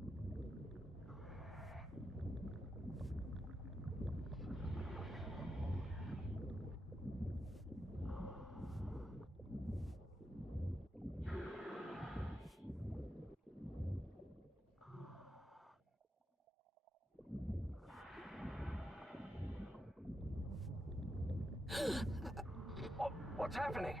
What's happening?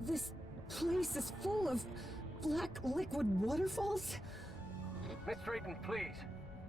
This place is full of black liquid waterfalls? Miss Drayton, please.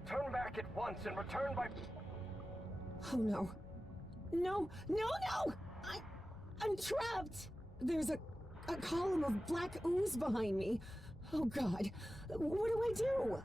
Turn back at once and return by... Oh no. No, no, no! I'm trapped! There's a column of black ooze behind me. Oh god, what do I do?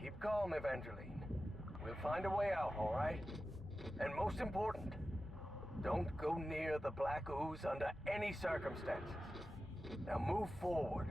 Keep calm, Evangeline. We'll find a way out, all right? And most important, don't go near the black ooze under any circumstances. Now move forward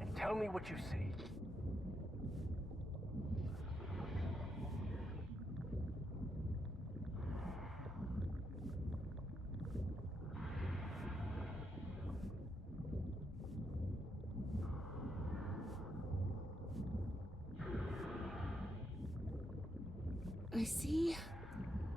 and tell me what you see.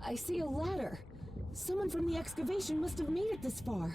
I see a ladder. Someone from the excavation must have made it this far.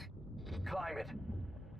Climb it.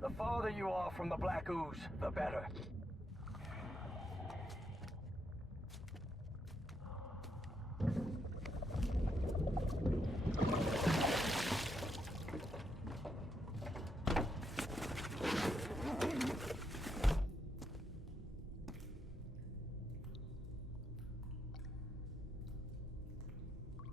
The farther you are from the black ooze, the better.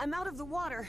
I'm out of the water.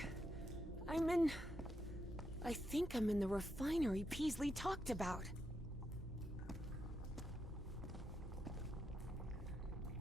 I think I'm in the refinery Peasley talked about.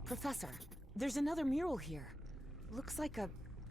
Professor, there's another mural here. Looks like a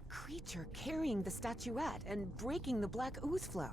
creature carrying the statuette and breaking the black ooze flow.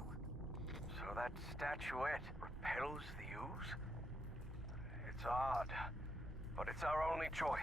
So that statuette repels the ooze? It's odd, but it's our only choice.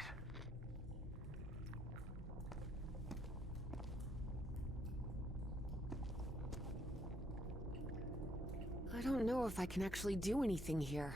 I don't know if I can actually do anything here.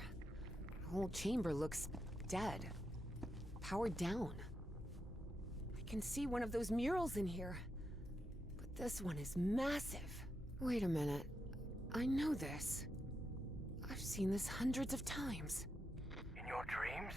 The whole chamber looks dead. Powered down. I can see one of those murals in here. But this one is massive. Wait a minute. I know this. I've seen this hundreds of times. In your dreams?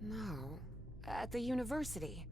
No. At the university.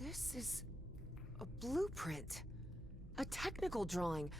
This is a blueprint. A technical drawing.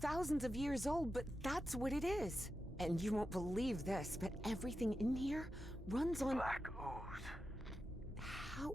Thousands of years old, but that's what it is. And you won't believe this, but everything in here runs on... Black ooze.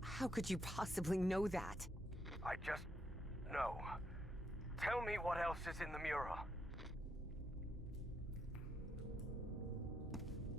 How could you possibly know that? I just know. Tell me what else is in the mural.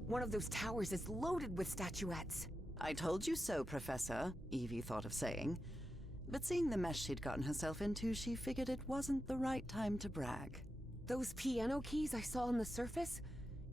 One of those towers is loaded with statuettes. I told you so, Professor, Evie thought of saying. But seeing the mess she'd gotten herself into, she figured it wasn't the right time to brag. Those piano keys I saw on the surface,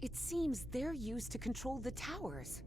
it seems they're used to control the towers.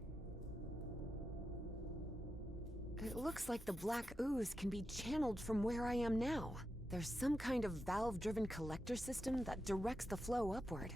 It looks like the black ooze can be channeled from where I am now. There's some kind of valve-driven collector system that directs the flow upward.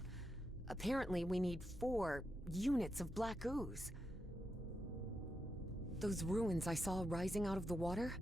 Apparently, we need 4 units of black ooze. Those ruins I saw rising out of the water,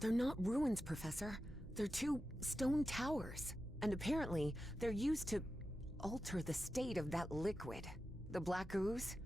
they're not ruins, Professor. They're 2 stone towers. And apparently, they're used to alter the state of that liquid. The black ooze?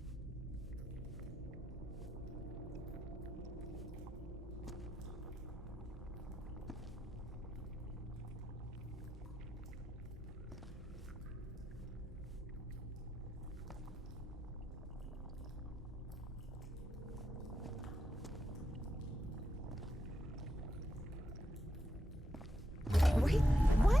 Wait, what?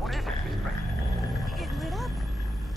What is it, Miss Brent? It lit up.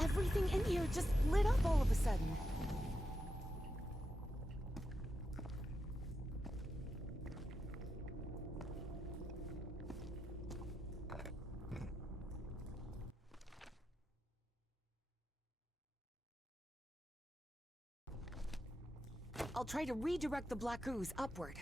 Everything in here just lit up all of a sudden. I'll try to redirect the black ooze upward.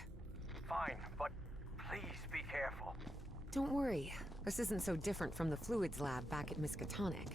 Fine, but please be careful. Don't worry. This isn't so different from the fluids lab back at Miskatonic.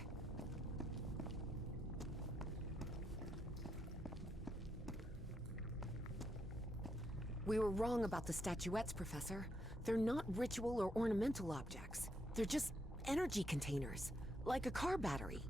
We were wrong about the statuettes, Professor. They're not ritual or ornamental objects. They're just energy containers, like a car battery.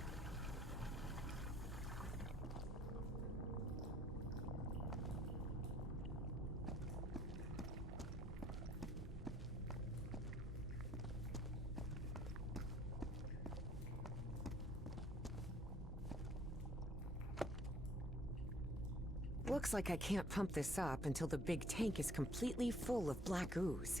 Looks like I can't pump this up until the big tank is completely full of black ooze.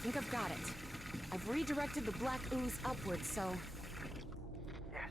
think I've got it. I've redirected the black ooze upwards, so... Yes.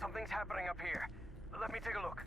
Something's happening up here. Let me take a look.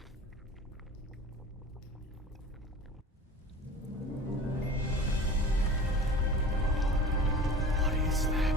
What is that?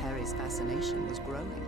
Harry's fascination was growing.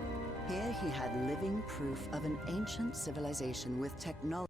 Here he had living proof of an ancient civilization with technology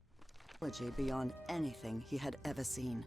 beyond anything he had ever seen.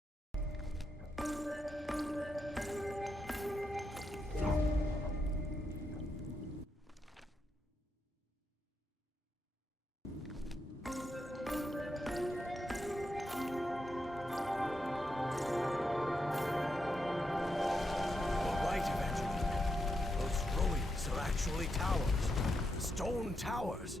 Actually towers. Stone towers.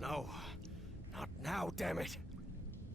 No, not now, damn it.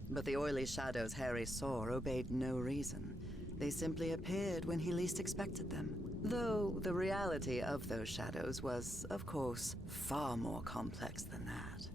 But the oily shadows Harry saw obeyed no reason. They simply appeared when he least expected them. Though the reality of those shadows was, of course, far more complex than that.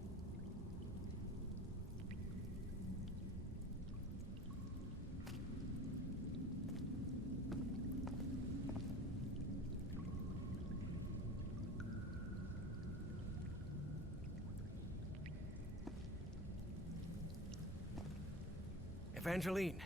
Evangeline,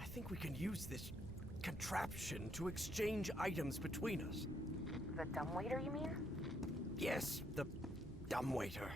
I think we can use this contraption to exchange items between us. The dumbwaiter, you mean? Yes, the dumbwaiter.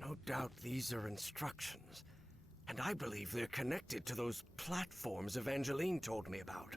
No doubt these are instructions, and I believe they're connected to those platforms Evangeline told me about.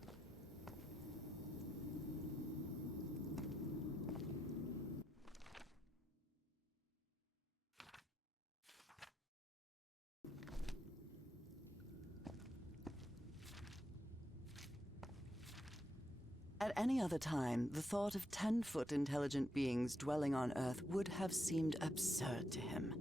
At any other time, the thought of 10-foot intelligent beings dwelling on Earth would have seemed absurd to him.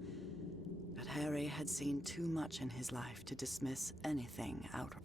But Harry had seen too much in his life to dismiss anything outright.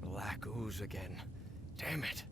Black ooze again. Damn it.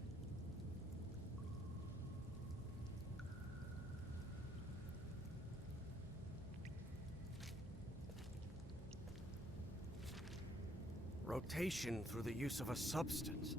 Rotation through the use of a substance.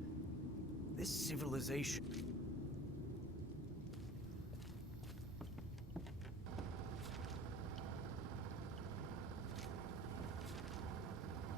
This civilization...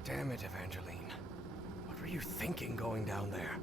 Damn it, Evangeline. What were you thinking going down there?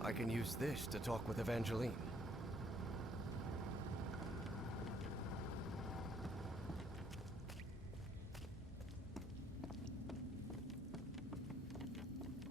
I can use this to talk with Evangeline.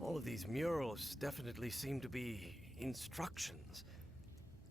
All of these murals definitely seem to be instructions.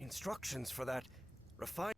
Instructions for that refinery.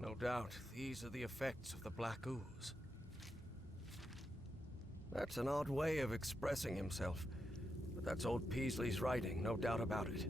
No doubt, these are the effects of the black ooze. That's an odd way of expressing himself. But that's old Peasley's writing, no doubt about it.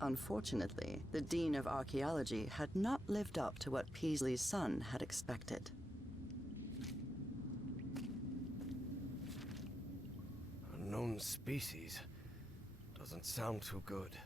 Unfortunately, the Dean of Archaeology had not lived up to what Peasley's son had expected. Unknown species. Doesn't sound too good.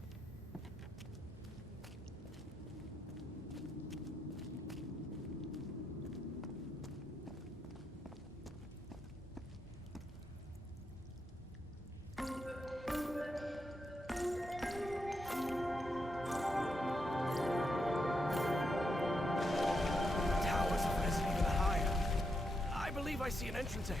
I see an entrance ahead.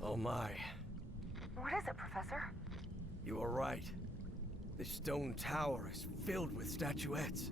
Oh my. What is it, Professor? You were right. This stone tower is filled with statuettes.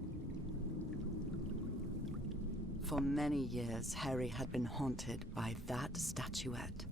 For many years, Harry had been haunted by that statuette.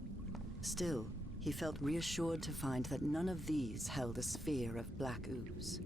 Still, he felt reassured to find that none of these held a sphere of black ooze.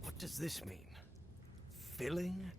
What does this mean? Filling?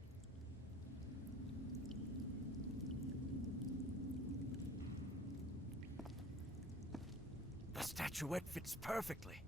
The statuette fits perfectly.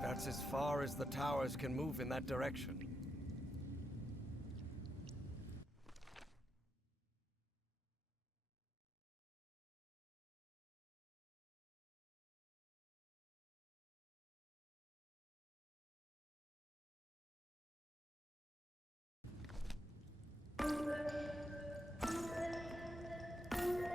That's as far as the towers can move in that direction.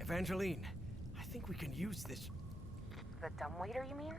Evangeline, I think we can use this. The dumbwaiter, you mean?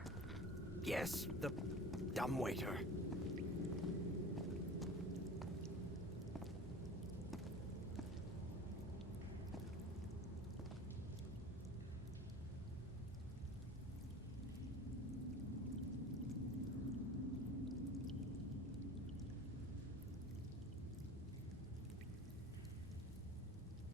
Yes, the dumbwaiter.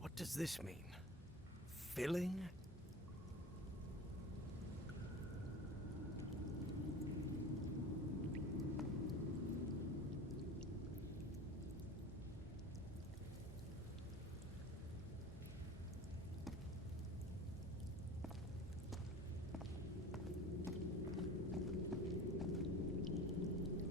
What does this mean? Filling?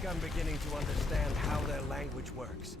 think I'm beginning to understand how their language works.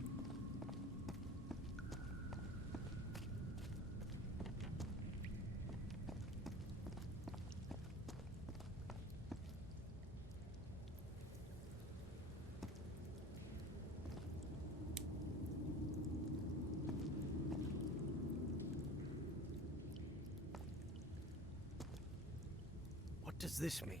What does this mean?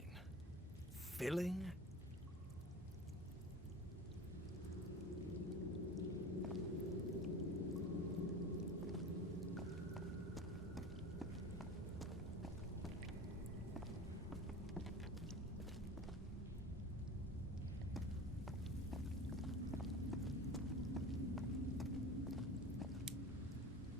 Filling?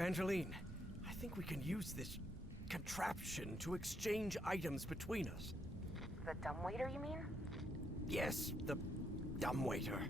Evangeline, I think we can use this contraption to exchange items between us. The dumbwaiter, you mean? Yes, the dumbwaiter.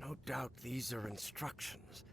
No doubt these are instructions,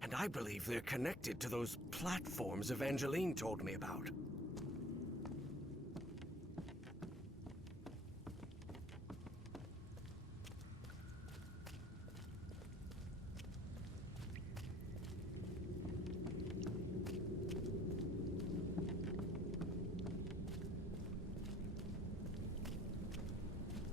and I believe they're connected to those platforms Evangeline told me about.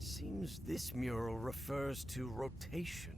Seems this mural refers to rotation.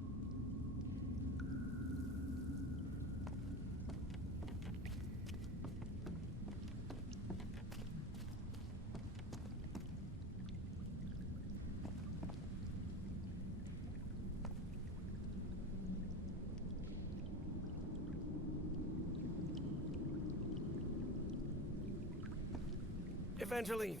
Evangeline,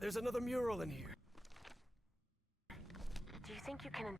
there's another mural in here. Do you think you can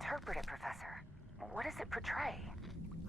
interpret it, Professor? What does it portray?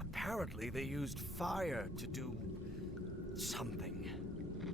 Apparently they used fire to do something.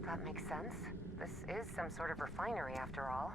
That makes sense. This is some sort of refinery after all.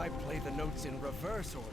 I play the notes in reverse order,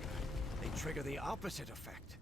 they trigger the opposite effect.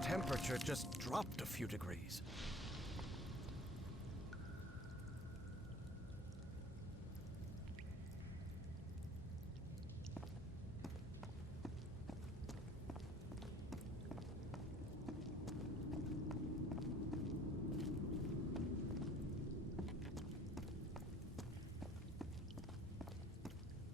Temperature just dropped a few degrees.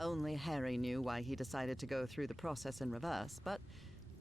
Only Harry knew why he decided to go through the process in reverse, but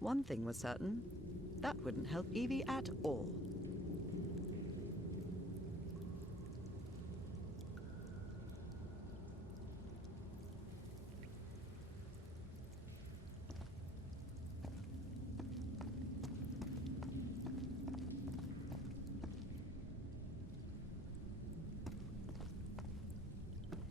one thing was certain. That wouldn't help Evie at all.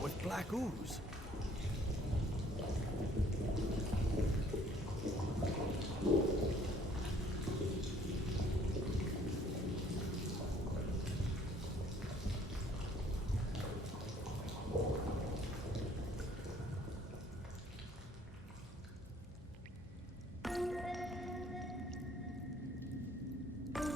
but with black ooze.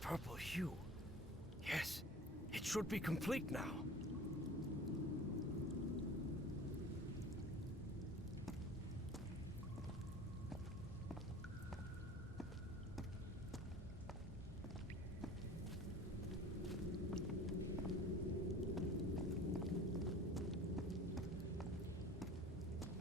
Purple hue. Yes, it should be complete now.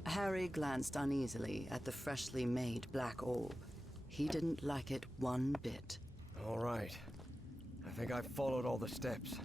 Harry glanced uneasily at the freshly made black orb. He didn't like it one bit. All right. I think I've followed all the steps.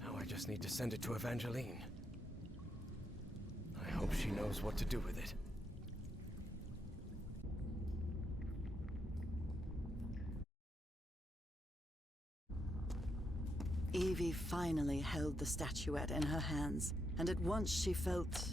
Now I just need to send it to Evangeline. I hope she knows what to do with it. Evie finally held the statuette in her hands, and at once she felt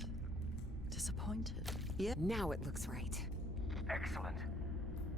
disappointed. Yeah. Now it looks right. Excellent.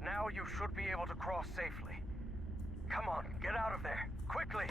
Now you should be able to cross safely. Come on, get out of there, quickly!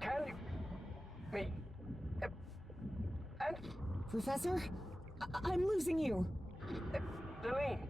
Can you... me... and... Professor? I'm losing you. Delene!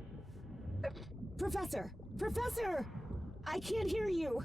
Professor! Professor! I can't hear you!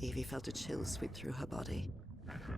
Evie felt a chill sweep through her body.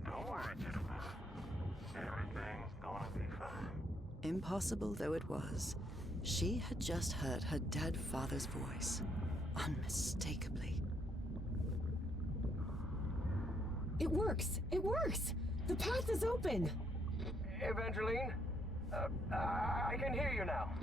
Don't worry, gentlemen. Everything's gonna be fine. Impossible though it was, she had just heard her dead father's voice, unmistakably. It works! It works! The path is open! Evangeline? I can hear you now.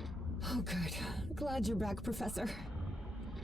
Oh, good. Glad you're back, Professor.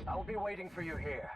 I'll be waiting for you here.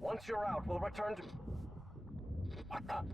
Once you're out, we'll return to... What the...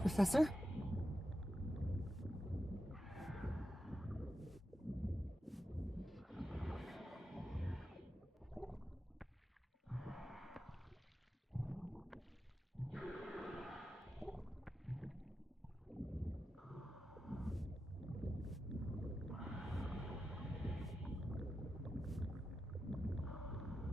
Professor?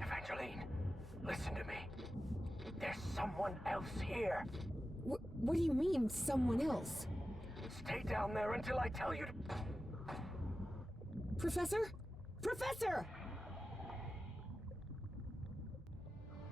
Evangeline, listen to me. There's someone else here. What do you mean, someone else? Stay down there until I tell you to... Professor? Professor!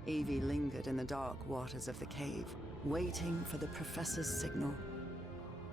Evie lingered in the dark waters of the cave, waiting for the professor's signal.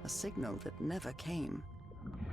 A signal that never came.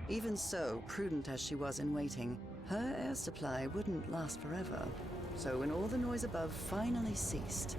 Even so, prudent as she was in waiting, her air supply wouldn't last forever. So when all the noise above finally ceased,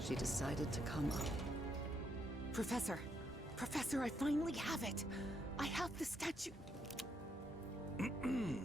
she decided to come up. Professor! Professor, I finally have it! I have the statue...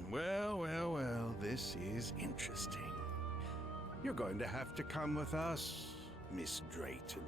Well, this is interesting. You're going to have to come with us, Miss Drayton.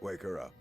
Wake her up.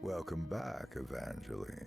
Welcome back, Evangeline.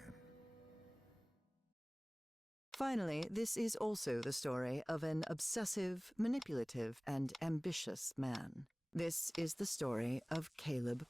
Finally, this is also the story of an obsessive, manipulative, and ambitious man. This is the story of Caleb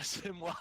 C'est moi.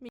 Mais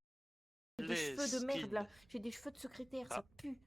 j'ai des cheveux de merde là. J'ai des cheveux de secrétaire, ça pue.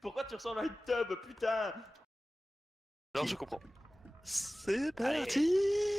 Pourquoi tu ressembles à une tub, putain? Alors je comprends. C'est parti.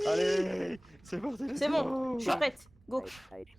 Allez, c'est parti. C'est bon, je suis prête. Go.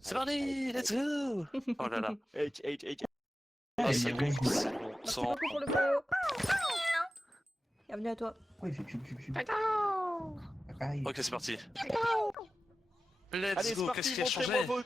C'est parti, let's go. Oh là là. H. Ah, c'est bon, c'est bon. Merci beaucoup pour le follow. Bienvenue à toi. Ok, c'est parti. Let's Allez, go, c'est qu'est-ce parti, qui a changé? montrez-moi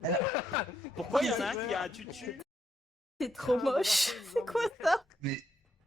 vos... Pourquoi il y en a un qui a un tutu? C'est trop moche. C'est quoi ça? Mais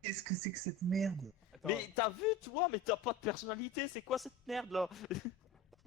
qu'est-ce que c'est que cette merde? Mais t'as vu, toi, mais t'as pas de personnalité, c'est quoi cette merde là?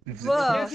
Wow.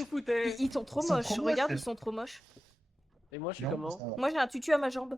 Ils sont trop moches, regarde, ils sont trop moches. Et moi je suis comment? Moi j'ai un tutu à ma jambe.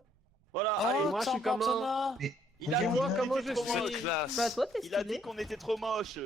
Voilà, allez, moi je suis comment? Il a dit comment je suis. Bah toi t'es stylé. Il a dit qu'on était trop moches.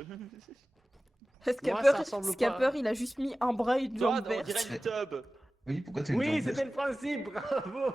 Scapper, il a juste mis un bras et une jambe Toi, on dirait verte. une tub. Oui, pourquoi t'es Oui, c'était le principe, bravo.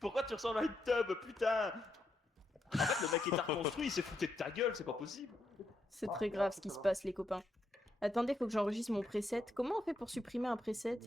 Pourquoi tu ressembles à une tub, putain? En fait, le mec est reconstruit, il s'est foutu de ta gueule, c'est pas possible. C'est très grave ce qui se passe, les copains. Attendez, faut que j'enregistre mon preset. Comment on fait pour supprimer un preset?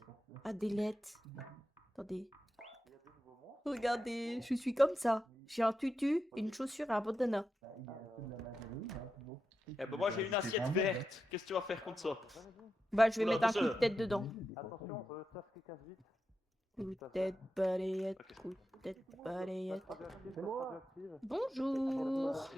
Ah, delete. Attendez. Regardez, je suis comme ça. J'ai un tutu, une chaussure et un bandana. Eh ben moi j'ai une assiette verte. Qu'est-ce que tu vas faire contre ça? Bah, je vais Oula, mettre un coup attention. de tête dedans. Attention, ça se casse vite. Coup de tête, balayette, coup de tête, balayette. C'est moi. Bonjour.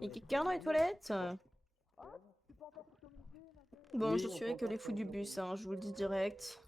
Y'a quelqu'un dans les toilettes? Bon, je suis avec les fous du bus, hein, je vous le dis direct.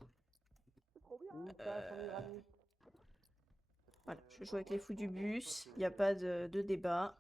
Voilà, je joue avec les fous du bus, il n'y a pas de débat.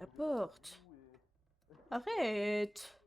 La porte. Arrête.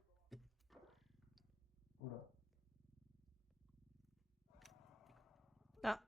Ah.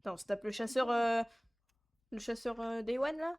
Attends, on se tape le chasseur Day One là?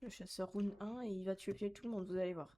Le chasseur Round 1 et il va tuer tout le monde, vous allez voir.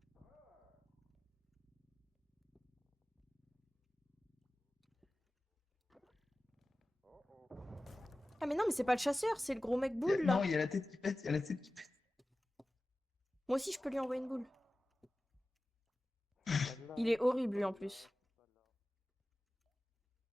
Ah mais non, mais c'est pas le chasseur, c'est le gros mec boule là. Non, il y a la tête qui pète, il y a la tête qui pète. Moi aussi je peux lui envoyer une boule. Il est horrible lui en plus.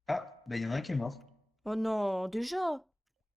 Ah, bah il y en a un qui est mort. Oh non, déjà.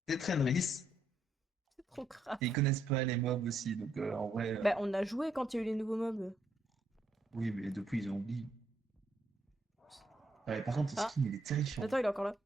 C'est Trenris. C'est trop grave. Et ils connaissent pas les mobs aussi, donc en vrai... Bah on a joué quand il y a eu les nouveaux mobs. Oui, mais depuis ils ont oublié. Ouais, par contre, ton skin il est terrifiant. Attends, il est encore là.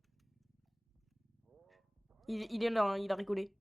Il est là, hein, il a rigolé.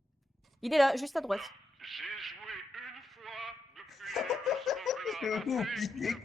Il est là, juste à droite. J'ai joué une fois depuis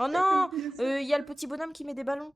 Oh non, il y a le petit bonhomme qui met des ballons.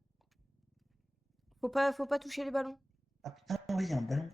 Faut pas toucher les ballons. Ah putain, oui, il y a un ballon.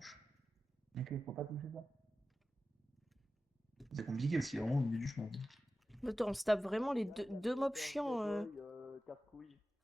Ok, faut pas toucher ça. C'est compliqué aussi, vraiment au milieu du chemin. Attends, on se tape vraiment les deux mobs chiants.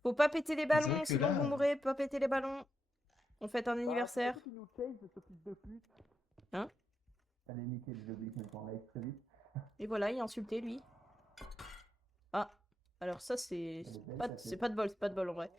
Faut pas péter les ballons, sinon vous mourrez. Pas péter les ballons. On fête un anniversaire. Hein? Allez, nickel, j'ai oublié de mettre en live très vite. Et voilà, il a insulté lui. Ah, alors ça c'est pas de bol, c'est pas de bol en vrai.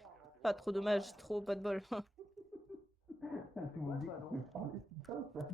Pas trop dommage, trop pas de bol. Tout le monde dit qu'on peut parler, putain, ça.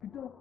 Putain.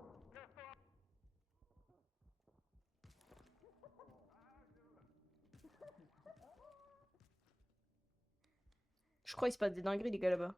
Je crois qu'il se passe des dingueries les gars là-bas.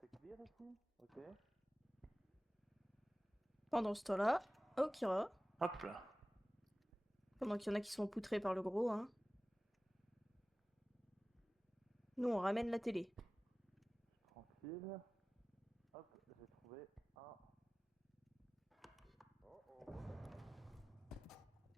C'est clear ici? Ok. Pendant ce temps-là, AoKira. Hop là. Pendant qu'il y en a qui sont poutrés par le gros, hein. Nous on ramène la télé. Tranquille. Hop, j'ai trouvé un.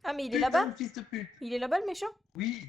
Ah mais il est là-bas? Fils de pute. Il est là-bas le méchant? Oui.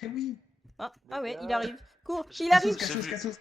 Eh oui. Ah ouais, il arrive. Cours, il arrive. Cassos.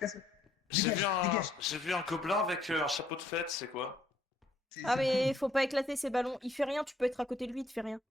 J'ai vu un gobelin avec un chapeau de fête, c'est quoi? Ah mais faut pas éclater ces ballons. Il fait rien, tu peux être à côté de lui, il te fait rien.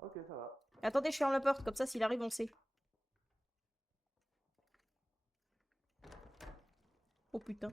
Ok, ça va. Attendez, je ferme la porte, comme ça s'il arrive on sait. Oh putain.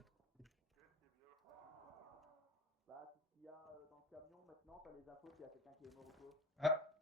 Bah, c'est ce qu'il y a dans le camion maintenant, t'as les infos qu'il y a quelqu'un qui est mort ou quoi. Ah.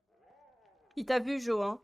Il t'a vu, Jo, hein.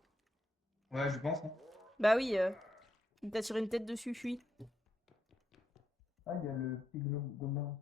Ouais, je pense. Hein. Bah oui, il t'a tiré une tête dessus, fuis. Ah, il y a le petit gobelin.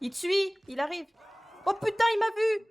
Il te suit, il arrive. Oh putain, il m'a vu.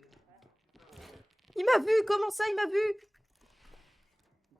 Il m'a vu, comment ça, il m'a vu?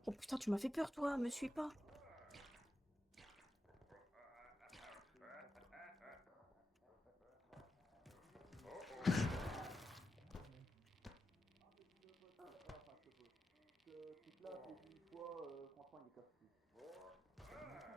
Oh putain, tu m'as fait peur, toi, me suis pas.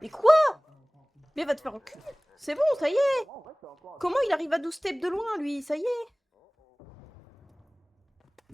Mais quoi? Mais va te faire enculer. C'est bon, ça y est. Comment il arrive à 12 steps de loin, lui? Ça y est.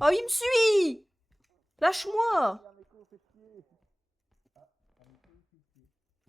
Oh, il me suit. Lâche-moi.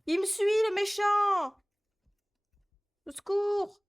Il me suit, le méchant. Au secours.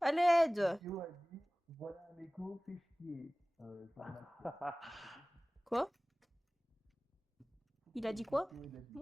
À l'aide. Voilà un écho, fait chier. Quoi? Il a dit quoi?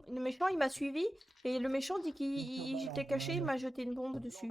Le méchant, il m'a suivi. Et le méchant dit qu'il j'étais caché, il m'a jeté une bombe dessus.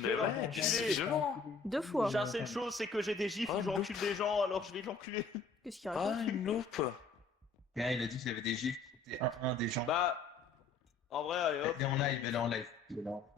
Mais ouais, c'est violent. 2 fois. J'ai assez de choses, c'est que j'ai des gifs où j'encule des gens, alors je vais l'enculer. Qu'est-ce qu'il raconte? Ah, une loupe. Bien, il a dit qu'il avait des gifs, c'était un des gens. Bah, en vrai, allez hop. Elle est en live, elle est en live. Elle est en-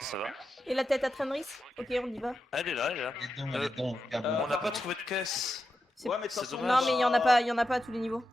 Ça va? Et la tête à Trenris? Ok, on y va. Elle est là, elle est là. Elle est dedans, regarde. On n'a pas trouvé de caisse. Ouais, mais de toute C'est façon, dommage. Non, mais il y en a pas à tous les niveaux. De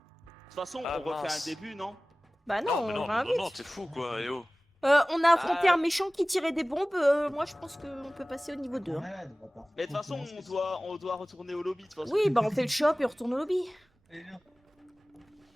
toute façon, Ah, on refait mince. un début, non? Bah non, mais on non, réinvite. non, t'es fou quoi, eh oh. On a affronté un méchant qui tirait des bombes. Moi, je pense qu'on peut passer au niveau 2. hein. Mais de toute façon, on doit retourner au lobby, de toute façon. Oui, bah on fait le shop et on retourne au lobby.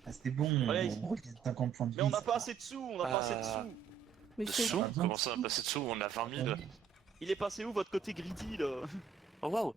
Ah, c'était bon, Allez. on regagne 50 points de vie. Mais on n'a pas assez de sous, on n'a pas assez de sous. Mais De c'est- sous? Comment ça, passer de sous? On a 20 000. Il est passé où votre côté greedy là? Oh waouh.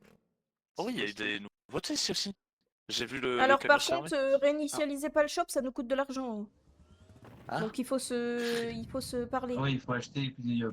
Oh oui, il y a eu des nouveautés ici aussi. J'ai vu le. Alors le par camion contre, fermé. réinitialisez pas le shop, ça nous coûte de l'argent. hein. Ah. Donc il faut se parler. Oui, il faut acheter et puis.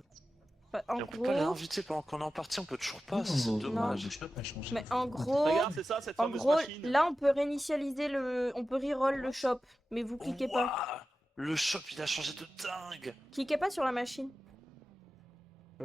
Enfin, en Et on peut pas les gros, inviter pendant qu'on est en partie, on peut toujours pas, Non, c'est non, dommage. le shop a changé. mais en gros, Regarde, c'est ça, cette en fameuse gros, machine. là on peut réinitialiser on peut reroll le shop, mais vous cliquez pas. Ouah, le shop il a changé de dingue. Cliquez pas sur la machine.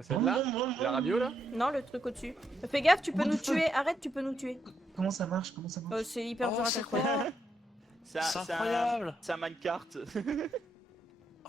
C'est là la radio là. Non, le truc au-dessus. Fais gaffe, tu peux What nous the fuck? tuer. Arrête, tu peux nous tuer. Comment ça marche? Comment ça marche? C'est hyper Oh, dur à c'est comprendre. C'est C'est incroyable. C'est un minecart.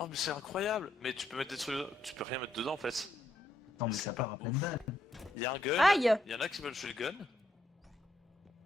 Oh mais c'est incroyable. Mais tu peux mettre des trucs, tu peux rien mettre dedans en fait. Non, mais ça part à pleine balle. Il y a un gun. Aïe. Il y en a qui veulent jouer le gun.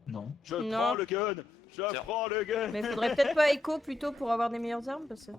Non. Je Non. prends le gun. Je Tiens. prends le gun. Mais faudrait peut-être pas écho plutôt pour avoir des meilleures armes parce que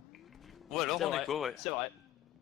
Ou alors C'est en vrai. écho, ouais. C'est vrai.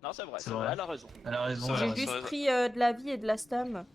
Non, c'est vrai, C'est c'est vrai, vrai. elle a raison. Elle a raison. Ça elle a va. j'ai raison. juste pris de la vie et de la stam.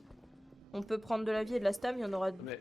On peut prendre de la vie et de la stam, il y en aura. Mais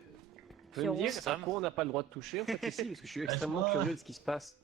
Vous pouvez me dire Sam. à quoi on n'a pas le droit de toucher en fait ici parce que je suis extrêmement Laisse-moi. curieux de ce qui se passe.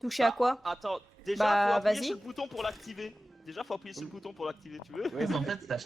Toucher à quoi? Attends, déjà Bah, faut appuyer vas-y. sur le bouton pour l'activer. Déjà faut appuyer sur le bouton pour l'activer, tu veux? Ouais, mais en fait, ça.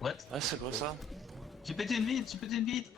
What? Ouais, c'est quoi ça? J'ai pété une vitre, j'ai pété une vitre.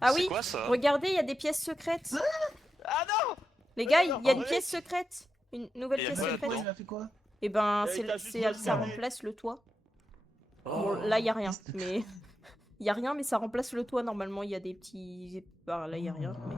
Ah C'est oui, quoi ça? regardez, il y a des pièces secrètes. Ah non! Les gars, il y a en une vrai. pièce secrète. Une nouvelle Et y a pièce quoi secrète. là-dedans? Il a fait quoi? Et ben, Il t'a juste ça mentionné. remplace le toit. Oh. Bon, là, il y a rien, mais il y a rien, mais ça remplace le toit. Normalement, il y a des petits. Bah, là, il y a rien. Mais...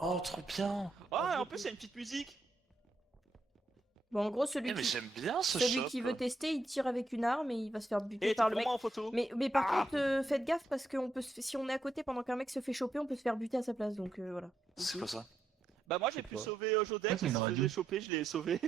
Oh, trop bien. Ah, et en plus, il y a une petite musique. Bon, en gros, celui Eh, mais qui... j'aime bien ce Celui shop. qui veut tester, il tire avec une arme et il va se faire buter Et tu par prends le mec. moi en photo. Mais par contre, faites gaffe parce que si on est à côté pendant qu'un mec se fait choper, on peut se faire buter à sa place. Donc voilà. C'est quoi ça? Bah moi j'ai pu quoi? sauver Jodex, Ouais, c'est il une se radio. faisait choper, je l'ai sauvé.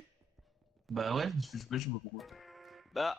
Bah ouais, je sais pas pourquoi. Bah,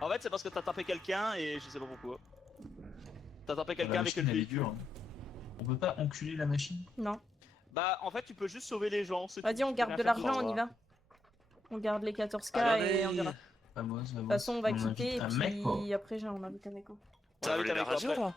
en fait c'est parce que t'as tapé quelqu'un et je sais pas pourquoi. T'as tapé La quelqu'un avec machine, le elle est véhicule. dure. Hein. On peut pas enculer la machine? Non. Bah en fait tu peux juste sauver les gens. c'est tout, Vas-y, on tu peux garde rien de faire l'argent, d'autre. on y va. On garde les 14K Allez. et on verra. De Vamos, vamos. toute façon, on va quitter et un mec, quoi. puis après, on invite un écho. T'as Ah, volé oui, la t'as radio après. là?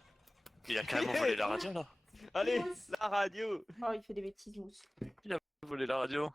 Il a carrément volé la radio là. Allez, la radio. Oh, il fait des bêtises, Mousse. Il a volé la radio.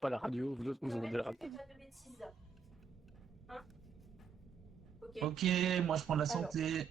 Pas la radio, vous autres, vous avez de la radio. Fais pas de bêtises. Hein? Ok. Ok, moi je prends la santé.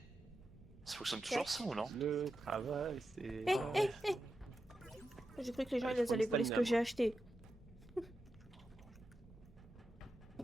Ça fonctionne toujours ça ou non? Le travail, c'est. J'ai cru que les gens Ouais, je ils prends allaient une voler ce stamina, que j'ai acheté.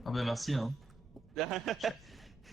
Ah bah merci hein.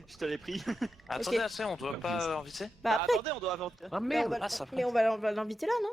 Je te l'ai pris. Attendez, on doit pas inviter? Bah après, attendez, on doit avoir. Ah mais on merde! va, ça mais on va l'inviter là, non?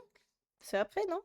C'est après, non?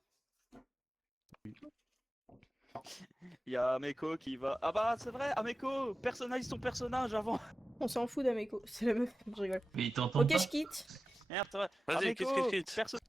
Il y a Ameko qui va. Ah bah c'est vrai, Ameko, personnalise ton personnage avant. On s'en fout d'Ameko, c'est la meuf, je rigole. Mais il t'entend Ok, pas. je quitte. Merde, toi. Vas-y, quitte. Personne.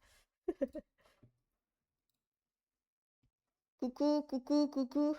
Coucou, coucou, coucou.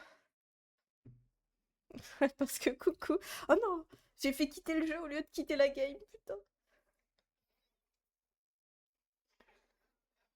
Parce que coucou. Oh non, j'ai fait quitter le jeu au lieu de quitter la game, putain.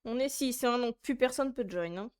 On est 6, hein, donc plus personne peut join. Hein.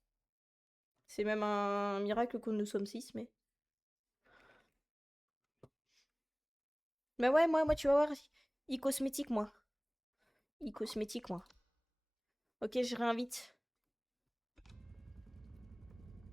C'est même un miracle que nous sommes 6, mais... Mais ouais, moi, tu vas voir, e-cosmétique, moi. E-cosmétique, moi. Ok, je réinvite.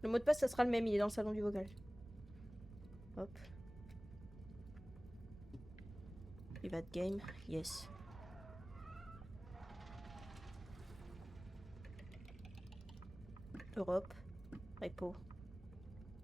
Le mot de passe, ça sera le même, il est dans le salon du vocal. Hop. Private game, yes. Europe, repo.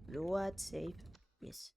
Load, save, yes.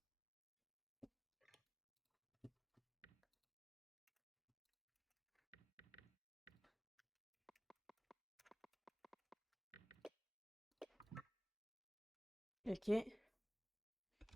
Ok.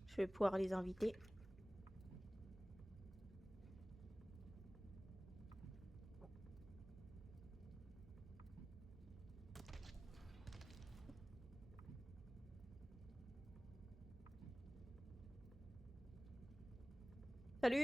Je vais pouvoir les inviter.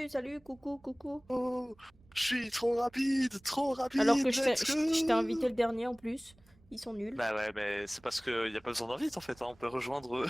Salut, coucou, coucou. Oh, je suis trop rapide, Alors que let's je t'ai go. invité le dernier en plus. Ils sont nuls. Bah ouais, mais c'est parce qu'il n'y a pas besoin d'invite en fait, hein. On peut rejoindre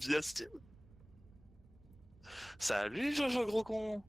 via Steam. Salut Jojo gros con.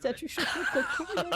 Salut, Jojo gros con.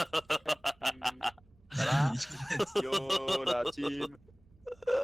Yo, la team.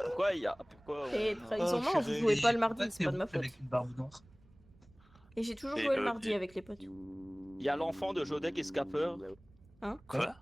Pourquoi il y a... Pourquoi Et trahison, non, vous jouez pas le mardi, c'est pas de ma faute. Avec une barbe noire. Et j'ai toujours joué le mardi avec les potes. Il y a l'enfant de Jodek et Scapper. Hein? Quoi?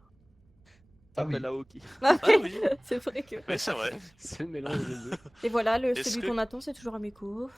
S'appelle AoKira. Ah Ah oui. C'est vrai que... Mais c'est vrai. C'est le mélange des deux. Et voilà, Est-ce celui que- qu'on attend, c'est toujours Ameko.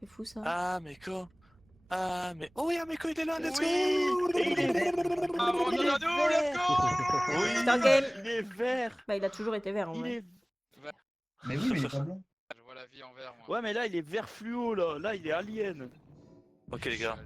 C'est fou ça. Ah mais quoi? Ah mais... Oh oui, Ameko il est là, let's go. Star Game. Il est vert. Bah il a toujours été vert en vrai. Mais oui, mais il est pas blanc. Je vois la vie en vert, moi. Ouais, mais là il est vert fluo là. Là il est alien. Ok les gars,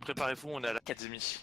préparez-vous, on est à l'académie.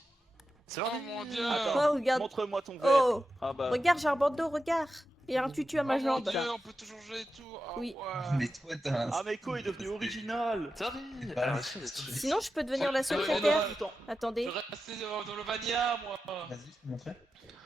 C'est Oh parti. mon dieu! Oh regarde. Montre-moi ton vert. Oh Ah bah. regarde, j'ai un bandeau, regarde. Il y a un tutu à ma Oh mon jambe. dieu, on peut tout changer et tout. Oh, Oui. ouais. Mais toi, t'as un. Ameko est devenu original. Salut. Pas Alors, la- est-ce qu'il y a des trucs- Sinon je peux devenir la Ouais, secrétaire. ouais, Attendez. Je vais rester dans le Vania, moi. Vas-y, je peux montrer.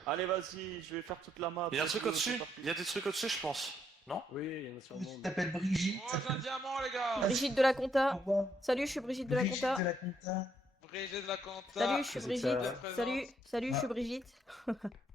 Allez, vas-y, je vais faire toute la map. Il y a un truc au-dessus? Il y a des trucs au-dessus je pense. Non? Oui, il y en a sûrement. Tu t'appelles Brigitte. Oh, j'ai un diamant, les gars. Brigitte de la compta. Au revoir. Salut, je suis Brigitte de la Brigitte compta. de la compta. Brigitte de la compta. Salut, je suis C'est Brigitte. ça. Salut, je suis Brigitte.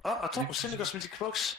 Ah attends, où c'est les cosmetic box?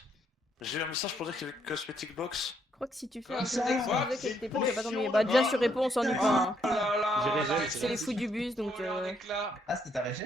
J'ai eu un message pour dire qu'il y avait cosmetic box. Je crois que si tu fais Ah, un peu c'est de quoi? avec tes potes, tu vas pas t'ennuyer. Potion Bah déjà de- sur Répond, on s'ennuie pas. hein. Oh là là, J'ai la régé, C'est les fous du bus, donc Oh, en éclat. Ah, c'était ta régie?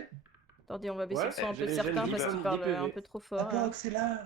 attendez, on va baisser Ouais, le son un j'ai peu les certain gels parce libres. qu'il parle 10 PV. un peu trop La fort. hein. box est là.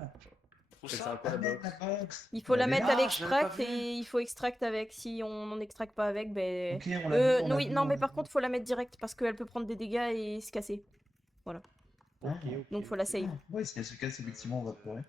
Où C'est ça? un peu la Amène box. la box. Il faut la Elle est mettre là. à je l'avais pas l'extract vu. et il faut extract avec. Si on n'en extracte pas avec, ben. Ok, on l'a vu, on Non, l'a oui, vu, non, on mais l'a par vu. contre, faut la mettre direct parce qu'elle peut prendre des dégâts et se casser. Voilà. Ah, Donc faut la save. ouais, si elle se casse, effectivement, on va pleurer.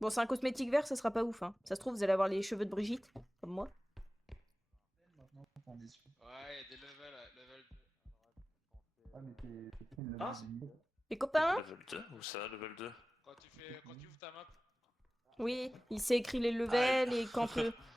Bon, c'est un cosmétique vert, ça sera pas ouf. Hein. Ça se trouve, vous allez avoir les cheveux de Brigitte, comme moi. Maintenant qu'on discute. Ouais, il y a des levels, level 2. Ah, mais c'est une Ah, Les copains? Level 2? Où ça, level 2? Quand tu ouvres ta map. Oui, il s'est écrit les levels et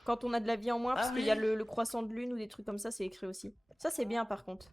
quand on a de la vie en moins, parce Ah qu'il y a oui. le croissant de lune ou des trucs comme ça, c'est écrit aussi. Ça, c'est bien par contre.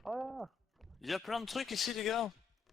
Il y a plein de trucs ici les gars.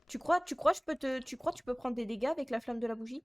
Tu crois, tu peux prendre des dégâts avec la flamme de la bougie?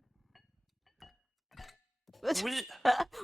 Oui.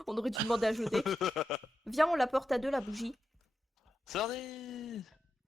On aurait dû demander à Jodek. Viens, on la porte à deux la bougie. Salut.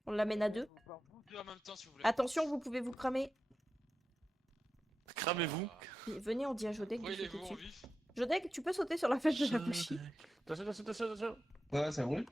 On l'amène à deux. Deux en même temps, si vous voulez. Attention, vous pouvez vous cramer. Cramez-vous. Venez, on dit à Jodek de Oui, il est sauter bon en dessus. vif. Jodek, tu peux sauter sur la flèche de la bougie? Attention. Ouais, ça brûle.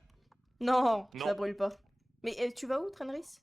Non, Non. ça brûle pas. Mais tu vas où, Trenris?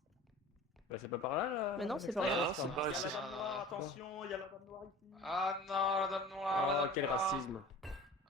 Bah, c'est pas par là, là. Mais non, c'est par Ah, là. non, c'est pas Il y a ici. la dame noire, attention, il y a la dame noire ici. Ah non, la dame noire. la Oh, dame quel noire. racisme.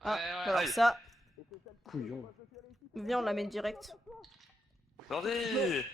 Ah, Ouais, ouais. alors Aïe. ça, Couillon. viens, on l'amène direct. Attendez.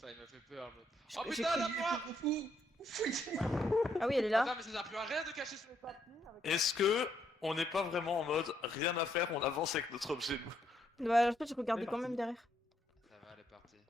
Ça, il me fait peur, l'autre. J'ai Oh cru- putain, la dame noire. Ah oui, elle est là. Attends, mais ça sert plus à rien de cacher sur les papiers. Est-ce que on n'est pas vraiment en mode rien à faire, on avance avec notre objet nous? Bah, en fait, je regardais quand même derrière. Ça va, elle est partie.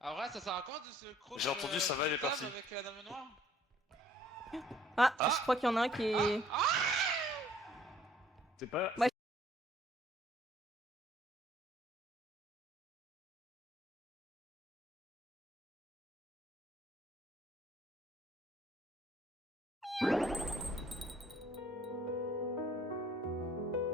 En vrai, ça sert à quoi de se croquer? J'ai entendu, ça va, il est parti. Avec la dame noire. Ah, je crois qu'il y en a un qui est... C'est pas... Ouais.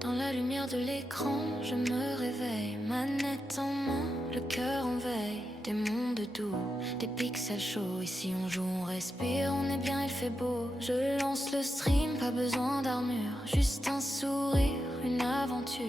Dans la lumière de l'écran, je me réveille, manette en main, le cœur en veille. Des mondes doux, des pixels chauds. Ici on joue, on respire, on est bien, il fait beau. Je lance le stream, pas besoin d'armure, juste un sourire, une aventure.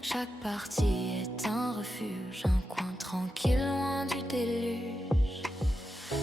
Chaque partie est un refuge, un coin tranquille, loin du déluge.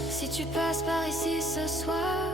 Si tu passes par ici ce soir,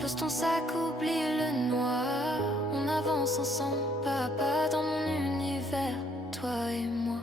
pose ton sac, oublie le noir. On avance ensemble, pas à pas dans mon univers, toi et moi.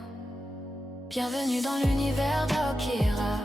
Bienvenue dans l'univers d'AoKira.